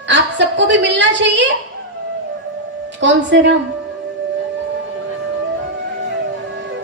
आप सबको भी मिलना चाहिए। कौन से राम?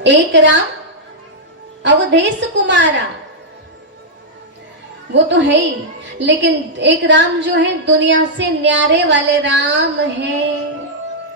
एक राम अवधेश कुमारा, वो तो है ही, लेकिन एक राम जो है दुनिया से न्यारे वाले राम है,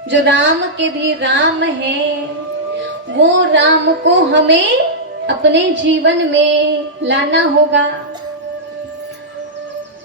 जो राम के भी राम है। वो राम को हमें अपने जीवन में लाना होगा।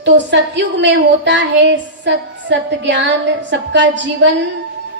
तो सतयुग में होता है सत ज्ञान, सबका जीवन।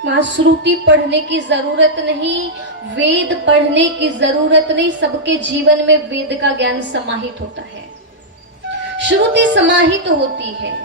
वहाँ श्रुति पढ़ने की जरूरत नहीं, वेद पढ़ने की जरूरत नहीं, सबके जीवन में वेद का ज्ञान समाहित होता है, श्रुति समाहित होती है,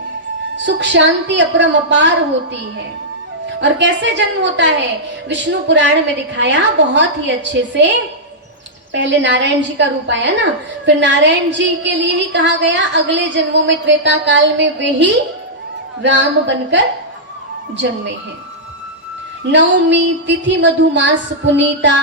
सुख शांति अपरम अपार होती है। और कैसे जन्म होता है? विष्णु पुराण में दिखाया बहुत ही अच्छे से। पहले नारायण जी का रूप आया ना, फिर नारायण जी के लिए ही कहा गया अगले जन्मों में त्रेता काल में वे ही राम बनकर जन्मे हैं। नवमी तिथि मधुमास पुनीता,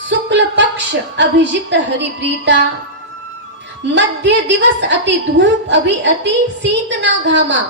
शुक्ल पक्ष अभिजित हरिप्रीता, मध्य दिवस अति धूप अभि अति शीत ना घामा,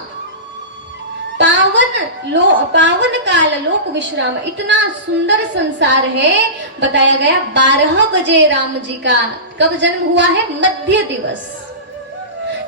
पावन काल लोक विश्राम। इतना सुंदर संसार है। बताया गया 12 बजे राम जी का कब जन्म हुआ है? मध्य दिवस।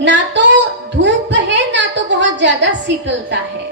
ना तो धूप है, ना तो बहुत ज्यादा शीतलता है,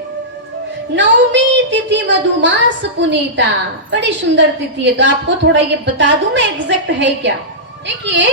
नवमी तिथि मधुमास पुनीता, बड़ी सुंदर तिथि है। तो आपको थोड़ा ये बता दूं मैं एग्जैक्ट है क्या। देखिए,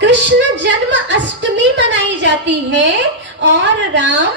कृष्ण जन्म अष्टमी मनाई जाती है और राम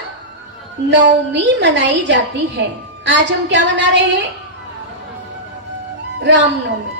नवमी मनाई जाती है। आज हम क्या मना रहे हैं? रामनवमी।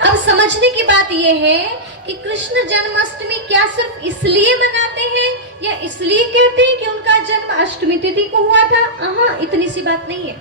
अब समझने की बात यह है कि कृष्ण जन्माष्टमी क्या सिर्फ इसलिए मनाते हैं या इसलिए कहते हैं कि उनका जन्म अष्टमी तिथि को हुआ था? हाँ, इतनी सी बात नहीं है,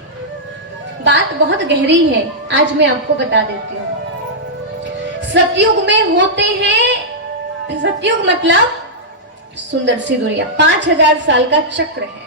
बात बहुत गहरी है। आज मैं आपको बता देती हूँ। सतयुग में होते हैं, सतयुग मतलब सुंदर सी दुनिया, 5000 साल का चक्र है।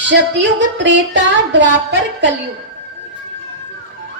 सतयुग, त्रेता, द्वापर, कलयुग।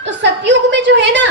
तो सतयुग में जो है ना,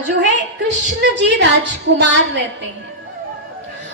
जो है कृष्ण जी राजकुमार रहते हैं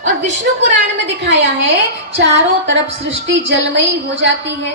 और विष्णु पुराण में दिखाया है चारों तरफ सृष्टि जलमयी हो जाती है।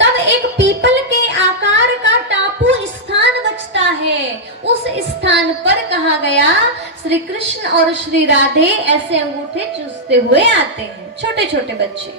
तब एक पीपल के आकार का टापू स्थान बचता है। उस स्थान पर कहा गया श्री कृष्ण और श्री राधे ऐसे अंगूठे चूसते हुए आते हैं, छोटे छोटे बच्चे,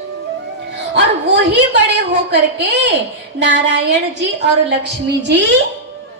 और वो ही बड़े होकर के नारायण जी और लक्ष्मी जी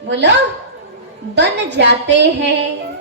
बोलो बन जाते हैं।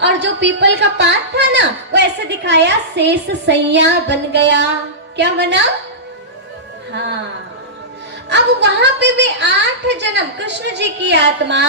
और जो पीपल का पात था ना, वो ऐसे दिखाया शेष सैया बन गया। क्या बना? हाँ, अब वहां पे भी 8 जन्म कृष्ण जी की आत्मा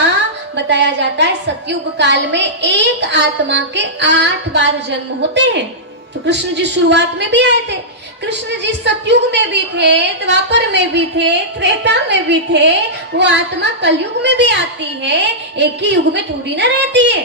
बताया जाता है। सतयुग काल में एक आत्मा के 8 बार जन्म होते हैं। तो कृष्ण जी शुरुआत में भी आए थे, कृष्ण जी सतयुग में भी थे, द्वापर में भी थे, त्रेता में भी थे। वो आत्मा कलयुग में भी आती है, एक ही युग में थोड़ी ना रहती है।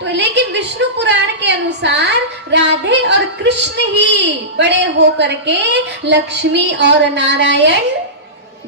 तो लेकिन विष्णु पुराण के अनुसार राधे और कृष्ण ही बड़े होकर के लक्ष्मी और नारायण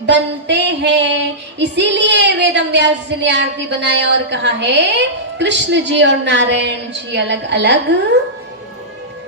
बनते हैं। इसीलिए वेदम व्यास जी ने आरती बनाया और कहा है कृष्ण जी और नारायण जी अलग अलग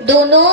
दोनों।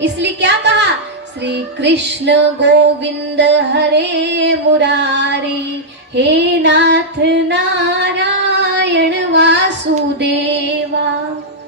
इसलिए क्या कहा? श्री कृष्ण गोविंद हरे मुरारी, हे नाथ नारायण वासुदेवा।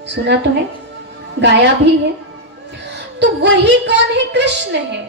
सुना तो है, गाया भी है। तो वही कौन है? कृष्ण है,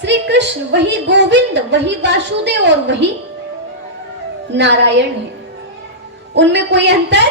श्री कृष्ण, वही गोविंद, वही वासुदेव और वही नारायण है। उनमें कोई अंतर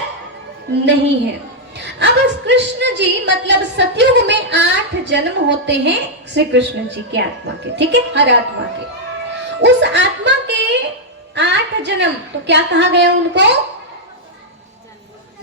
नहीं है। अब कृष्ण जी मतलब सतयुग में 8 जन्म होते हैं श्री कृष्ण जी की आत्मा के, ठीक है, हर आत्मा के। उस आत्मा के 8 जन्म, तो क्या कहा गया उनको?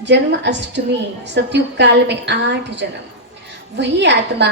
जन्म अष्टमी। सतयुग काल में 8 जन्म। वही आत्मा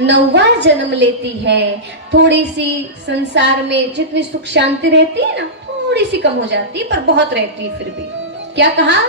9वां जन्म लेती है। थोड़ी सी संसार में जितनी सुख शांति रहती है ना, थोड़ी सी कम हो जाती है, पर बहुत रहती है फिर भी। क्या कहा?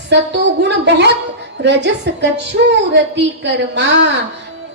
सतोगुण बहुत, रजस कछु रति कर्मा।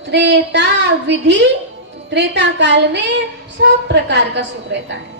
त्रेता विधि, त्रेता काल में सब प्रकार का सुख रहता है।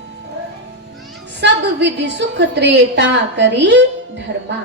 सब विधि सुख त्रेता करी धर्मा।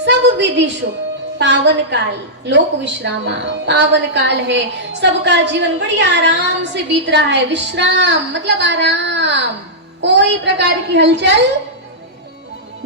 सब विधि सुख, पावन काल, लोक विश्रामा पावन काल है। सबका जीवन बड़ी आराम से बीत रहा है। विश्राम मतलब आराम, कोई प्रकार की हलचल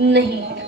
नहीं है।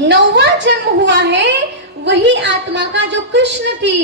9वां जन्म हुआ है वही आत्मा का जो कृष्ण थी,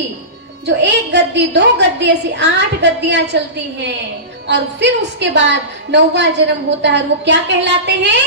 जो 1 गद्दी 2 गद्दी ऐसी 8 गद्दियां चलती हैं। और फिर उसके बाद 9वां जन्म होता है, वो क्या कहलाते हैं?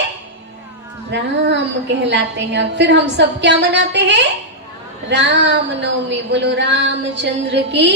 राम कहलाते हैं। और फिर हम सब क्या मनाते हैं? रामनवमी। बोलो रामचंद्र की।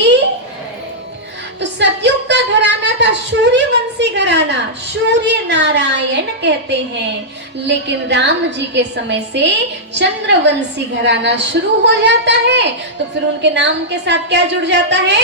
तो सतयुग का घराना था सूर्यवंशी घराना, सूर्य नारायण कहते हैं। लेकिन राम जी के समय से चंद्रवंशी घराना शुरू हो जाता है। तो फिर उनके नाम के साथ क्या जुड़ जाता है?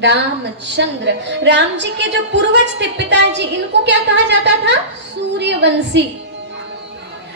रामचंद्र। राम जी के जो पूर्वज थे, पिताजी, इनको क्या कहा जाता था? सूर्यवंशी।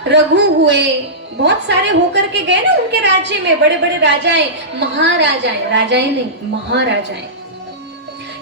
रघु हुए, बहुत सारे होकर के गए ना उनके राज्य में, बड़े बड़े राजाएं, महाराजाएं, राजाएं नहीं महाराजाएं।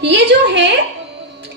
ये जो है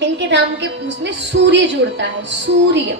इनके नाम के उसमें सूर्य जुड़ता है। सूर्य,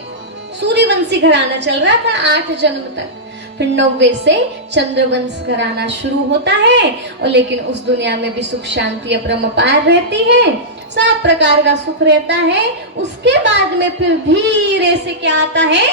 सूर्यवंशी घराना चल रहा था 8 जन्म तक। फिर 9वें से चंद्रवंश घराना शुरू होता है। और लेकिन उस दुनिया में भी सुख शांति अपरंपार रहती है, सब प्रकार का सुख रहता है। उसके बाद में फिर धीरे से क्या आता है?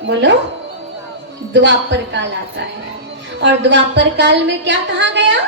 बोलो, द्वापर काल आता है। और द्वापर काल में क्या कहा गया?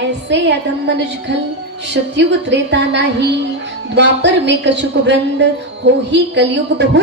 ऐसे अधम मनुज खल सतयुग त्रेता नाही, द्वापर में कछुक वृंद हो ही कलयुग बहु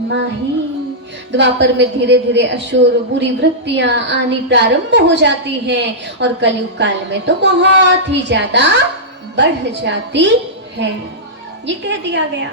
माही। द्वापर में धीरे धीरे असुर बुरी वृत्तियां आनी प्रारंभ हो जाती हैं और कलयुग काल में तो बहुत ही ज्यादा बढ़ जाती है, ये कह दिया गया।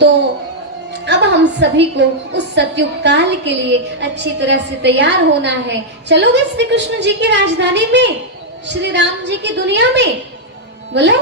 तो अब हम सभी को उस सतयुग काल के लिए अच्छी तरह से तैयार होना है। चलोगे श्री कृष्ण जी की राजधानी में, श्री राम जी की दुनिया में? बोलो।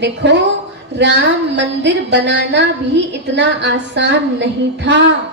देखो, राम मंदिर बनाना भी इतना आसान नहीं था।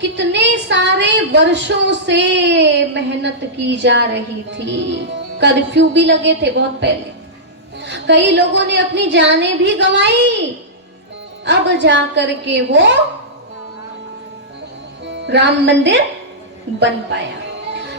कितने सारे वर्षों से मेहनत की जा रही थी, कर्फ्यू भी लगे थे बहुत पहले, कई लोगों ने अपनी जानें भी गंवाई, अब जाकर के वो राम मंदिर बन पाया।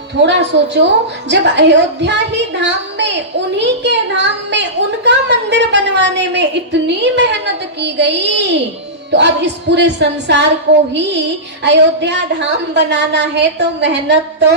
थोड़ा सोचो, जब अयोध्या ही धाम में, उन्हीं के धाम में उनका मंदिर बनवाने में इतनी मेहनत की गई, तो अब इस पूरे संसार को ही अयोध्या धाम बनाना है तो मेहनत तो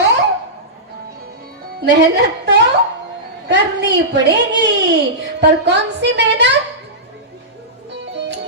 करनी पड़ेगी। पर कौन सी मेहनत?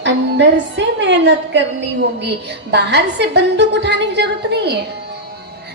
अंदर से मेहनत करनी होगी। बाहर से बंदूक उठाने की जरूरत नहीं है,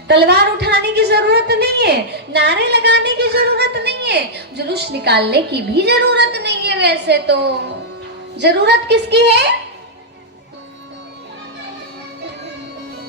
तलवार उठाने की जरूरत नहीं है, नारे लगाने की जरूरत नहीं है, जुलूस निकालने की भी जरूरत नहीं है। वैसे तो जरूरत किसकी है?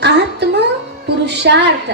आत्मा पुरुषार्थ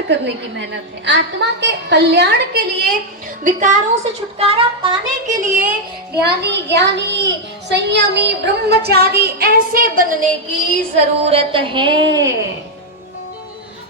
करने की मेहनत है। आत्मा के कल्याण के लिए, विकारों से छुटकारा पाने के लिए ज्ञानी ज्ञानी संयमी ब्रह्मचारी ऐसे बनने की जरूरत है।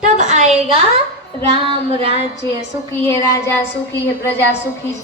तब आएगा राम राज्य। सुखी है राजा, सुखी है प्रजा, सुखी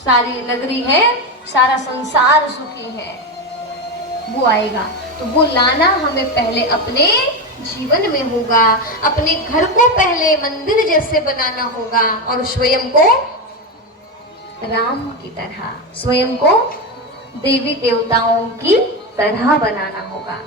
सारी नगरी है, सारा संसार सुखी है, वो आएगा। तो वो लाना हमें पहले अपने जीवन में होगा। अपने घर को पहले मंदिर जैसे बनाना होगा और स्वयं को राम की तरह, स्वयं को देवी देवताओं की तरह बनाना होगा।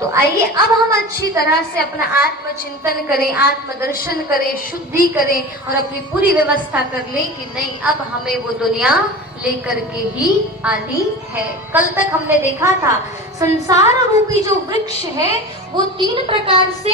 तो आइए अब हम अच्छी तरह से अपना आत्मचिंतन करें, आत्मदर्शन करें, शुद्धि करें और अपनी पूरी व्यवस्था कर लें कि नहीं, अब हमें वो दुनिया लेकर के ही आनी है। कल तक हमने देखा था संसार रूपी जो वृक्ष है वो 3 प्रकार से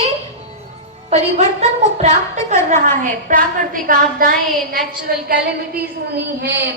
परिवर्तन को प्राप्त कर रहा है। प्राकृतिक आपदाएं, नेचुरल कैलेमिटीज होनी है,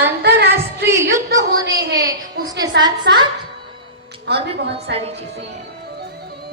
अंतरराष्ट्रीय युद्ध होने हैं, उसके साथ साथ और भी बहुत सारी चीजें हैं,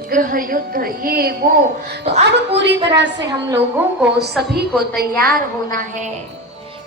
ग्रह युद्ध, ये वो। तो अब पूरी तरह से हम लोगों को सभी को तैयार होना है,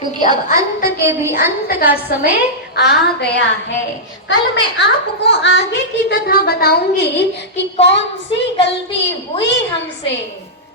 क्योंकि अब अंत के भी अंत का समय आ गया है। कल मैं आपको आगे की कथा बताऊंगी कि कौन सी गलती हुई हमसे,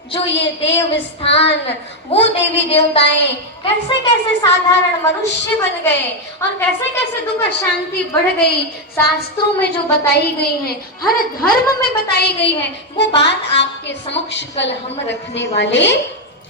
जो ये देव स्थान, वो देवी देवताएं कैसे कैसे साधारण मनुष्य बन गए और कैसे कैसे दुख शांति बढ़ गई। शास्त्रों में जो बताई गई है, हर धर्म में बताई गई है, वो बात आपके समक्ष कल हम रखने वाले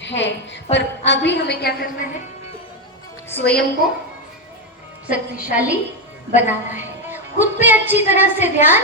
हैं। पर अभी हमें क्या करना है? स्वयं को शक्तिशाली बनाना है, खुद पे अच्छी तरह से ध्यान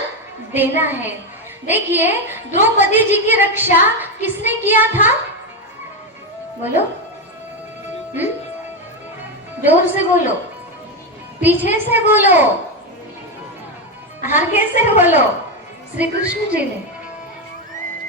देना है। देखिए, द्रौपदी जी की रक्षा किसने किया था? बोलो, जोर से बोलो, पीछे से बोलो, आगे से बोलो। श्री कृष्ण जी ने,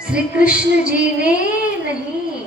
श्री कृष्ण जी ने नहीं,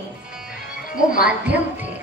वो माध्यम थे।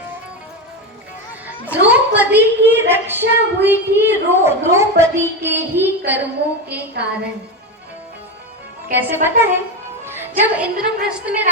द्रौपदी की रक्षा हुई थी द्रौपदी के ही कर्मों के कारण। कैसे पता है? जब इंद्रप्रस्थ में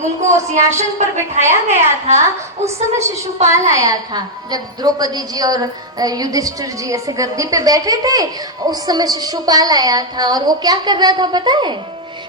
उनको सिंहासन पर बिठाया गया था, उस समय शिशुपाल आया था। जब द्रौपदी जी और युधिष्ठिर जी ऐसे गद्दी पे बैठे थे, उस समय शिशुपाल आया था और वो क्या कर रहा था पता है?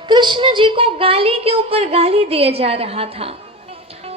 कृष्ण जी को गाली के ऊपर गाली दिए जा रहा था।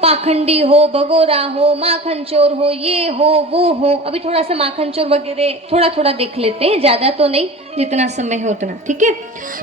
पाखंडी हो, भगोरा हो, माखन चोर हो, ये हो वो हो। अभी थोड़ा सा माखन चोर वगैरह थोड़ा थोड़ा देख लेते हैं, ज्यादा तो नहीं, जितना समय है उतना, ठीक है।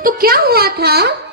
तो क्या हुआ था,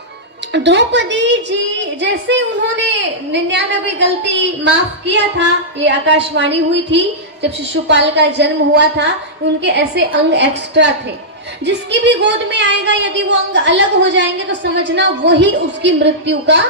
द्रौपदी जी जैसे उन्होंने 99 गलती माफ किया था, ये आकाशवाणी हुई थी जब शिशुपाल का जन्म हुआ था, उनके ऐसे अंग एक्स्ट्रा थे, जिसकी भी गोद में आएगा यदि वो अंग अलग हो जाएंगे तो समझना वही उसकी मृत्यु का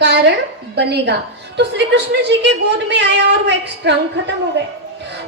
कारण बनेगा। तो श्री कृष्ण जी के गोद में आया और वो एक ट्रंक खत्म हो गए।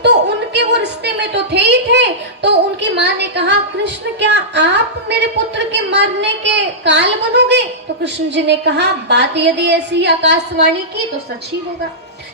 तो उनके वो रिश्ते में तो थे ही थे। तो उनकी माँ ने कहा, कृष्ण क्या आप मेरे पुत्र के मरने के काल बनोगे? तो कृष्ण जी ने कहा, बात यदि ऐसी ही आकाशवाणी की तो सच ही होगा,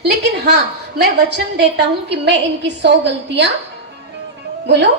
लेकिन हाँ मैं वचन देता हूं कि मैं इनकी 100 गलतियां, बोलो,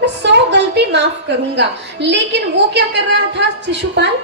मैं 100 गलती माफ करूंगा। लेकिन वो क्या कर रहा था शिशुपाल?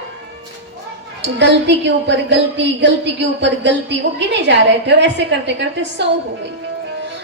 गलती के ऊपर गलती, गलती के ऊपर गलती, वो गिने जा रहे थे और ऐसे करते करते 100 हो गई।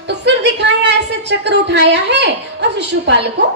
तो फिर दिखाया, ऐसे चक्र उठाया है और शिशुपाल को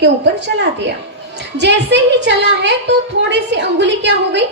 के ऊपर चला दिया। जैसे ही चला है तो थोड़ी सी अंगुली क्या हो गई,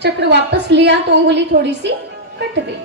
चक्र वापस लिया तो अंगुली थोड़ी सी कट गई।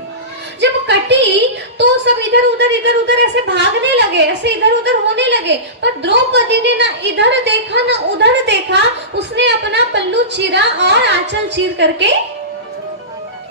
जब कटी तो सब इधर उधर ऐसे भागने लगे, ऐसे इधर उधर होने लगे। पर द्रौपदी ने ना इधर देखा ना उधर देखा, उसने अपना पल्लू चीरा और आंचल चीर करके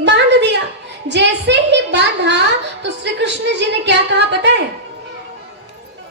बांध दिया। जैसे ही बांधा तो श्री कृष्ण जी ने क्या कहा पता है?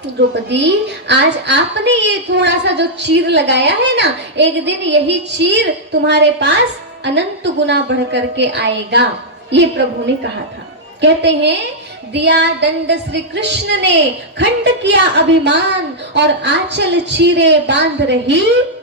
द्रौपदी, आज आपने ये थोड़ा सा जो चीर लगाया है ना, एक दिन यही चीर तुम्हारे पास अनंत गुना बढ़ करके आएगा, ये प्रभु ने कहा था। कहते हैं, दिया दंड श्री कृष्ण ने, खंड किया अभिमान, और आंचल चीरे बांध रही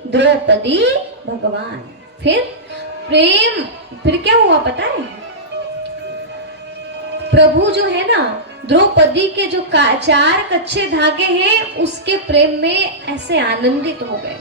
द्रौपदी भगवान। फिर प्रेम, फिर क्या हुआ पता है? प्रभु जो है ना, द्रौपदी के जो 4 कच्चे धागे हैं उसके प्रेम में ऐसे आनंदित हो गए।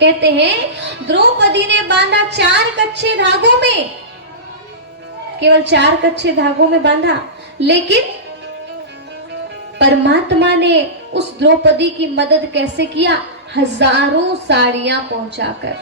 कहते हैं द्रौपदी ने बांधा 4 कच्चे धागों में, केवल 4 कच्चे धागों में बांधा, लेकिन परमात्मा ने उस द्रौपदी की मदद कैसे किया? हजारों साड़ियां पहुंचाकर,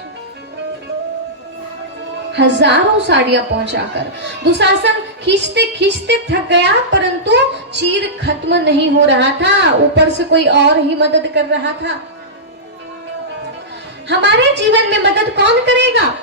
हजारों साड़ियां पहुंचाकर। दुशासन खींचते खींचते थक गया, परंतु चीर खत्म नहीं हो रहा था, ऊपर से कोई और ही मदद कर रहा था। हमारे जीवन में मदद कौन करेगा?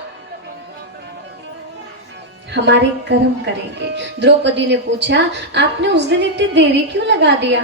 हमारे कर्म करेंगे। द्रौपदी ने पूछा, आपने उस दिन इतनी देरी क्यों लगा दिया?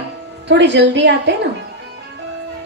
थोड़ी जल्दी आते ना,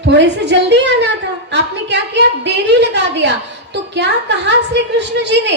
थोड़े से जल्दी आना था, आपने क्या किया? देरी लगा दिया। तो क्या कहा श्री कृष्ण जी ने?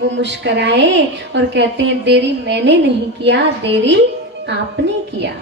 वो मुस्कुराए और कहते हैं, देरी मैंने नहीं किया, देरी आपने किया।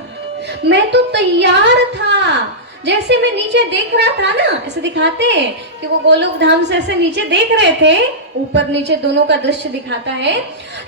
मैं तो तैयार था। जैसे मैं नीचे देख रहा था ना, ऐसे दिखाते हैं कि वो गोलोक धाम से ऐसे नीचे देख रहे थे, ऊपर नीचे दोनों का दृश्य दिखाता है।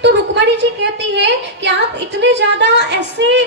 तो रुक्मणी जी कहती है कि आप इतने ज्यादा ऐसे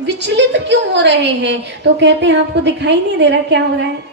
विचलित क्यों हो रहे हैं? तो कहते हैं, आपको दिखाई नहीं दे रहा क्या हो रहा है?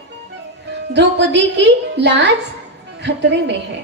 द्रौपदी की लाज खतरे में है।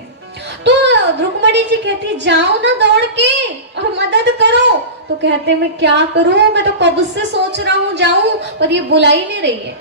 तो रुक्मणी जी कहती है, जाओ ना दौड़ के और मदद करो। तो कहते हैं, मैं क्या करूं, मैं तो कब से सोच रहा हूं जाऊं, पर ये बुला ही नहीं रही है।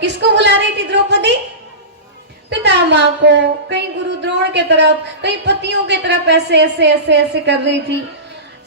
किसको बुला रही थी द्रौपदी? पितामह को, कहीं गुरु द्रोण के तरफ, कहीं पतियों के तरफ, ऐसे ऐसे ऐसे ऐसे कर रही थी।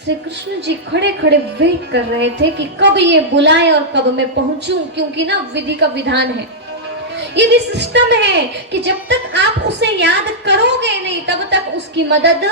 श्री कृष्ण जी खड़े खड़े वेट कर रहे थे कि कब ये बुलाए और कब मैं पहुंचूं, क्योंकि ना विधि का विधान है, ये भी सिस्टम है कि जब तक आप उसे याद करोगे नहीं तब तक उसकी मदद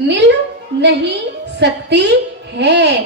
मिल नहीं सकती है।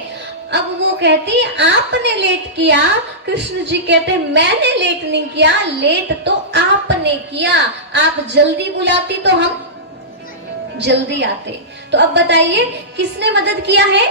अब वो कहती, आपने लेट किया। कृष्ण जी कहते, मैंने लेट नहीं किया, लेट तो आपने किया। आप जल्दी बुलाती तो हम जल्दी आते। तो अब बताइए, किसने मदद किया है?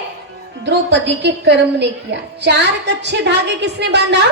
द्रौपदी के कर्म ने किया। 4 कच्चे धागे किसने बांधा?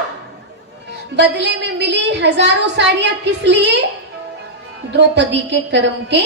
बदले में मिली हजारों साड़ियां किस लिए? द्रौपदी के कर्म के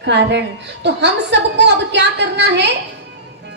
कारण। तो हम सबको अब क्या करना है?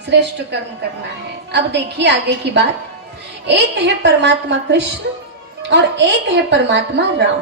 श्रेष्ठ कर्म करना है। अब देखिए आगे की बात। एक है परमात्मा कृष्ण और एक है परमात्मा राम।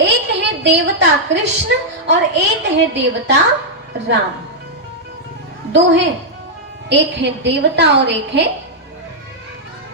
एक है देवता कृष्ण और एक है देवता राम। 2 हैं, एक है देवता और एक है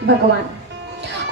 भगवान।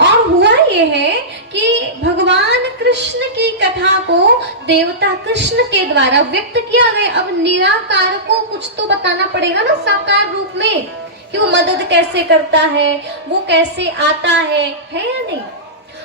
और हुआ यह है कि भगवान कृष्ण की कथा को देवता कृष्ण के द्वारा व्यक्त किया गया। अब निराकार को कुछ तो बताना पड़ेगा ना साकार रूप में, कि वो मदद कैसे करता है, वो कैसे आता है या नहीं?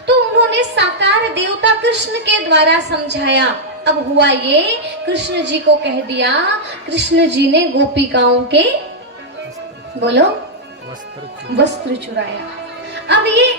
तो उन्होंने साकार देवता कृष्ण के द्वारा समझाया। अब हुआ ये, कृष्ण जी को कह दिया, कृष्ण जी ने गोपिकाओं के, बोलो, वस्त्र चुराया। अब ये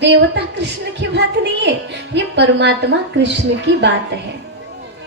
देवता कृष्ण की बात नहीं है, ये परमात्मा कृष्ण की बात है।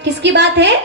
किसकी बात है?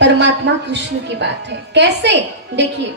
परमात्मा कृष्ण की बात है। कैसे? देखिए,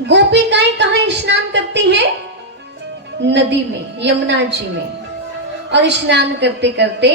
गोपिकाएं कहाँ स्नान करती हैं? नदी में, यमुना जी में। और स्नान करते करते,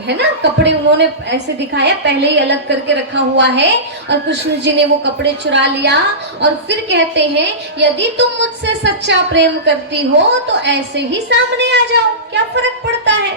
है ना, कपड़े उन्होंने ऐसे दिखाया, पहले ही अलग करके रखा हुआ है, और कृष्ण जी ने वो कपड़े चुरा लिया और फिर कहते हैं यदि तुम मुझसे सच्चा प्रेम करती हो तो ऐसे ही सामने आ जाओ, क्या फर्क पड़ता है,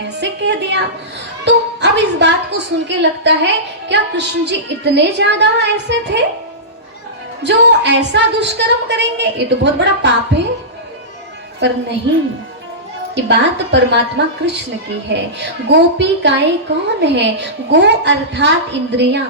ऐसे कह दिया। तो अब इस बात को सुन के लगता है क्या कृष्ण जी इतने ज्यादा ऐसे थे जो ऐसा दुष्कर्म करेंगे? ये तो बहुत बड़ा पाप है। पर नहीं, ये बात परमात्मा कृष्ण की है। गोपिकाएं कौन है? गो अर्थात इंद्रियां,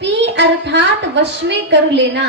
पी अर्थात वश में कर लेना।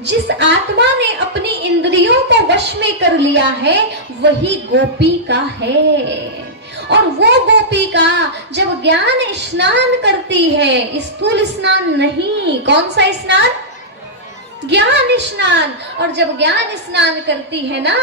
जिस आत्मा ने अपनी इंद्रियों को वश में कर लिया है वही गोपिका है। और वो गोपिका जब ज्ञान स्नान करती है, स्थूल स्नान नहीं, कौन सा स्नान? ज्ञान स्नान। और जब ज्ञान स्नान करती है ना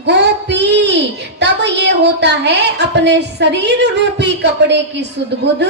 गोपी, तब ये होता है अपने शरीर रूपी कपड़े की सुध बुध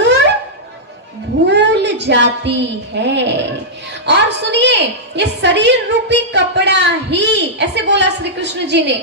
भूल जाती है। और सुनिए, ये शरीर रूपी कपड़ा ही, ऐसे बोला श्री कृष्ण जी ने,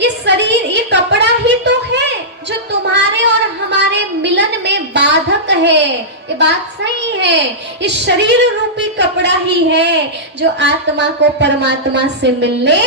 ये शरीर, ये कपड़ा ही तो है जो तुम्हारे और हमारे मिलन में बाधक है। ये बात सही है, ये शरीर रूपी कपड़ा ही है जो आत्मा को परमात्मा से मिलने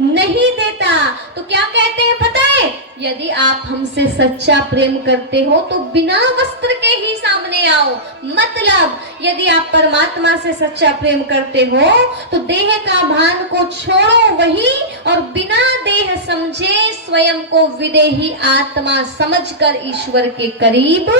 नहीं देता। तो क्या कहते हैं पता है? यदि आप हमसे सच्चा प्रेम करते हो तो बिना वस्त्र के ही सामने आओ। मतलब यदि आप परमात्मा से सच्चा प्रेम करते हो तो देह का भान को छोड़ो वही, और बिना देह समझे स्वयं को विदेही आत्मा समझकर ईश्वर के करीब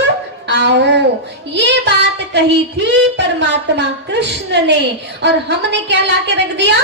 आओ। ये बात कही थी परमात्मा कृष्ण ने, और हमने क्या लाके रख दिया?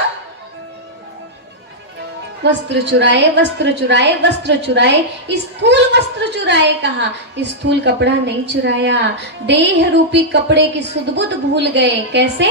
वस्त्र चुराए, वस्त्र चुराए, वस्त्र चुराए, स्थूल वस्त्र चुराए कहा, स्थूल कपड़ा नहीं चुराया। देह रूपी कपड़े की सुध-बुध भूल गए। कैसे?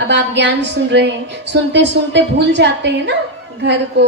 अब आप ज्ञान सुन रहे हैं, सुनते सुनते भूल जाते हैं ना घर को,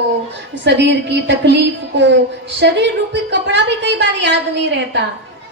शरीर की तकलीफ को। शरीर रूपी कपड़ा भी कई बार याद नहीं रहता,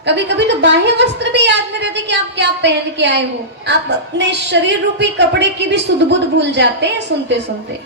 कभी कभी तो बाह्य वस्त्र भी याद नहीं रहते कि आप क्या पहन के आए हो। आप अपने शरीर रूपी कपड़े की भी सुध-बुध भूल जाते हैं सुनते सुनते।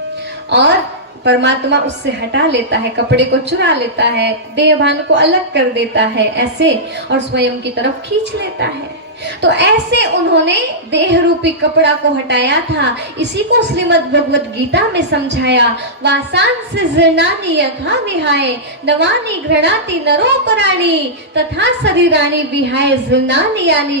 और परमात्मा उससे हटा लेता है, कपड़े को चुरा लेता है, देह भान को अलग कर देता है ऐसे, और स्वयं की तरफ खींच लेता है। तो ऐसे उन्होंने देह रूपी कपड़ा को हटाया था। इसी को श्रीमद् भगवत गीता में समझाया। वासांस जीर्णानि यथा विहाय नवानि गृह्णाति नरोपराणि तथा शरीराणि विहाय जीर्णानि यानि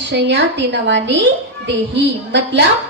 शय्याति नवानि देहि। मतलब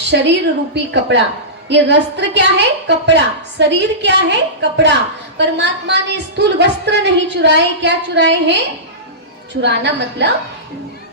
शरीर रूपी कपड़ा, ये वस्त्र क्या है? कपड़ा। शरीर क्या है? कपड़ा। परमात्मा ने स्थूल वस्त्र नहीं चुराए, क्या चुराए हैं? चुराना मतलब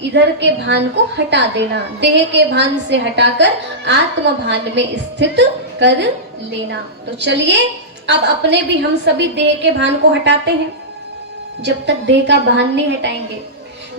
इधर के भान को हटा देना, देह के भान से हटाकर आत्म भान में स्थित कर लेना। तो चलिए अब अपने भी हम सभी देह के भान को हटाते हैं। जब तक देह का भान नहीं हटाएंगे,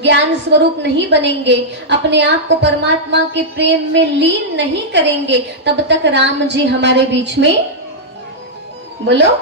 ज्ञान स्वरूप नहीं बनेंगे, अपने आप को परमात्मा के प्रेम में लीन नहीं करेंगे, तब तक राम जी हमारे बीच में बोलो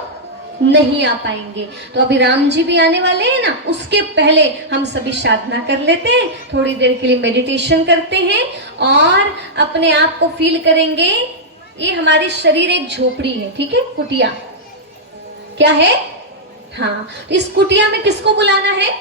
नहीं आ पाएंगे। तो अभी राम जी भी आने वाले हैं ना, उसके पहले हम सभी साधना कर लेते हैं, थोड़ी देर के लिए मेडिटेशन करते हैं और अपने आप को फील करेंगे। ये हमारी शरीर एक झोपड़ी है, ठीक है, कुटिया। क्या है? हाँ, तो इस कुटिया में किसको बुलाना है?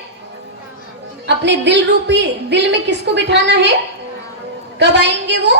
अपने दिल रूपी, दिल में किसको बिठाना है? कब आएंगे वो?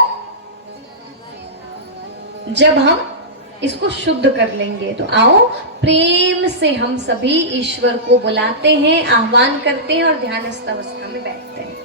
जब हम इसको शुद्ध कर लेंगे। तो आओ प्रेम से हम सभी ईश्वर को बुलाते हैं, आह्वान करते हैं और ध्यानस्थ अवस्था में बैठते हैं।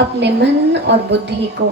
अपने मन और बुद्धि को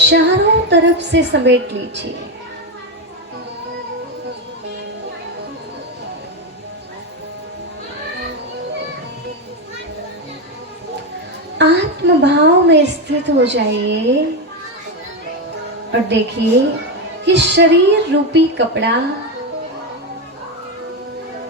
चारों तरफ से समेट लीजिए। आत्म भाव में स्थित हो जाइए और देखिए ये शरीर रूपी कपड़ा,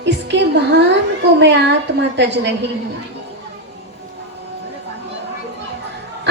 इसके भान को मैं आत्मा तज रही हूं।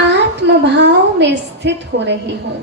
आत्म भाव में स्थित हो रही हूं।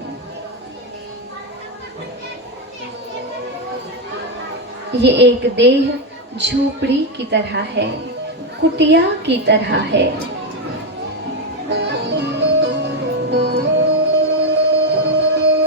ये एक देह झोपड़ी की तरह है, कुटिया की तरह है।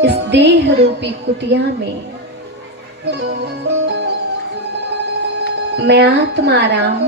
इस देह रूपी कुटिया में मैं आत्मा राम,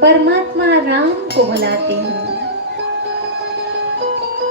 परमात्मा राम को बुलाती हूँ।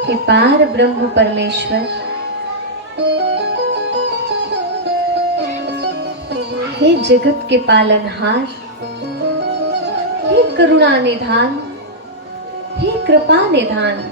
हे पार ब्रह्म परमेश्वर, हे जगत के पालनहार, हे करुणा निधान, हे कृपा निधान,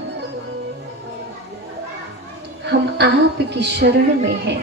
हम आपकी शरण में हैं।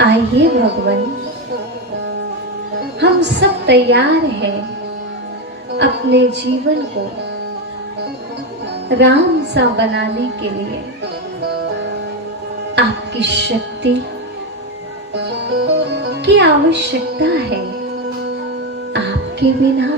आइए भगवान, हम सब तैयार हैं अपने जीवन को राम सा बनाने के लिए। आपकी शक्ति की आवश्यकता है, आपके बिना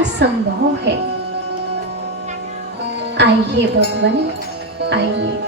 असंभव है। आइए भगवान, आइए।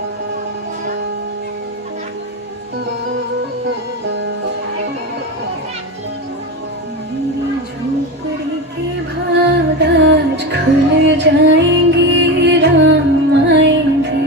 झोपड़ी के भाग आज खुल जाएंगे, राम आएंगे,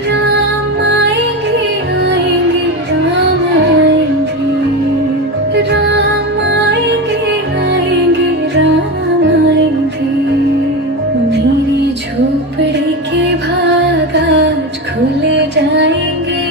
राम आएंगे, आएंगे, राम आएंगे, राम आएंगे, आएंगे, राम आएंगे। मेरी झोपड़ी के भाग आज खुल जाएंगे,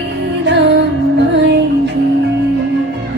राम आएंगे।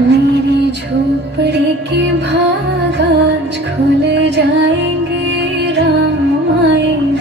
मेरी झोपड़ी के भाग आज खुल जाएंगे, राम आएंगे।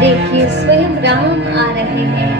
देखिए स्वयं राम आ रहे हैं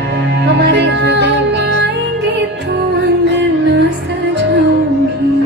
हमारे हृदय में। आएंगे तो अंगना सजाऊंगी,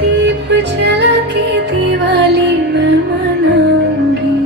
दीप जला के दिवाली मैं मनाऊंगी।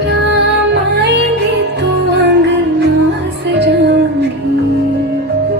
राम आएंगे तो अंगना सजाऊंगी,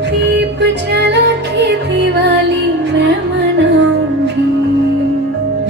दीप जला के दिवाली मैं मनाऊंगी।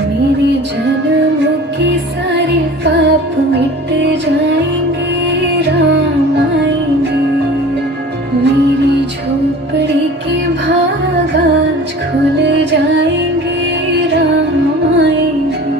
मेरे जन्मों के सारे पाप मिट जाएंगे, राम आएंगे। मेरी झोपड़ी के भाग आज खुल जाएंगे, राम आएंगे।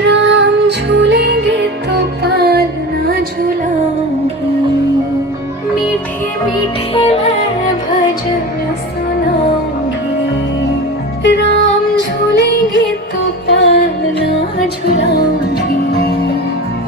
राम झूलेंगे तो पालना झूलाऊंगी, मीठे मीठे मैं भजन सुनाऊंगी। राम झूलेंगे तो पालना झूलाऊंगी,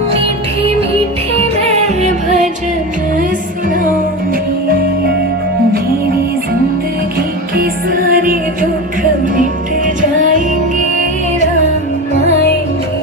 मीठे मीठे मैं भजन सुनाऊंगी। मेरी जिंदगी के सारे दुख मिट जाएंगे, राम आएंगे।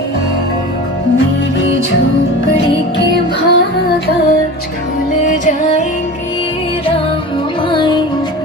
मेरी झोपड़ी के भाग आज खुल जाएंगे, राम आएंगे।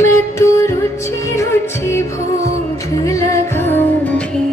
मैं तो रुचि रुचि भोग लगाऊंगी,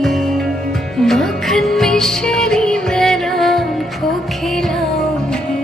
माखन मिश्री मैं राम को खिलाऊंगी।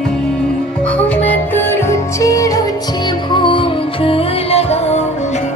हो मैं तो रुचि रुचि भोग लगाऊंगी,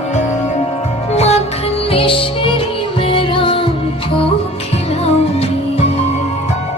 माखन मिश्री मैं राम को खिलाऊंगी।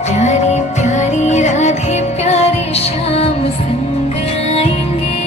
प्यारी प्यारी राधे प्यारे श्याम संग आएंगे,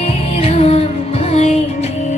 राम आएंगे,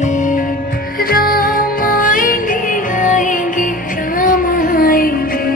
राम आएंगे, आएंगे, राम आएंगे,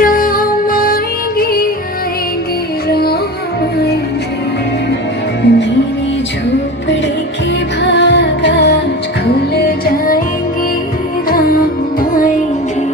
राम आएंगे, आएंगे, राम आएंगे। मेरी झोपड़ी के भाग आज खुल जाएंगे, राम आएंगे।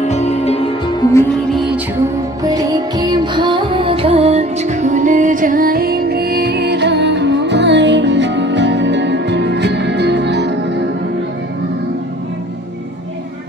मेरी झोपड़ी के भाग आज खुल जाएंगे, राम आएंगे।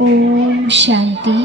ओम शांति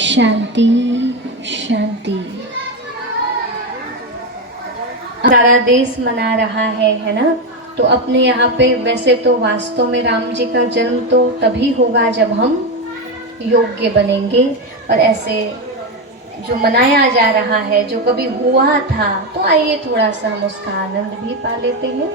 शांति शांति। सारा देश मना रहा है ना? तो अपने यहाँ पे वैसे तो वास्तव में राम जी का जन्म तो तभी होगा जब हम योग्य बनेंगे, और ऐसे जो मनाया जा रहा है, जो कभी हुआ था, तो आइए थोड़ा सा हम उसका आनंद भी पा लेते हैं।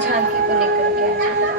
झांकी को निकल के आ जाए।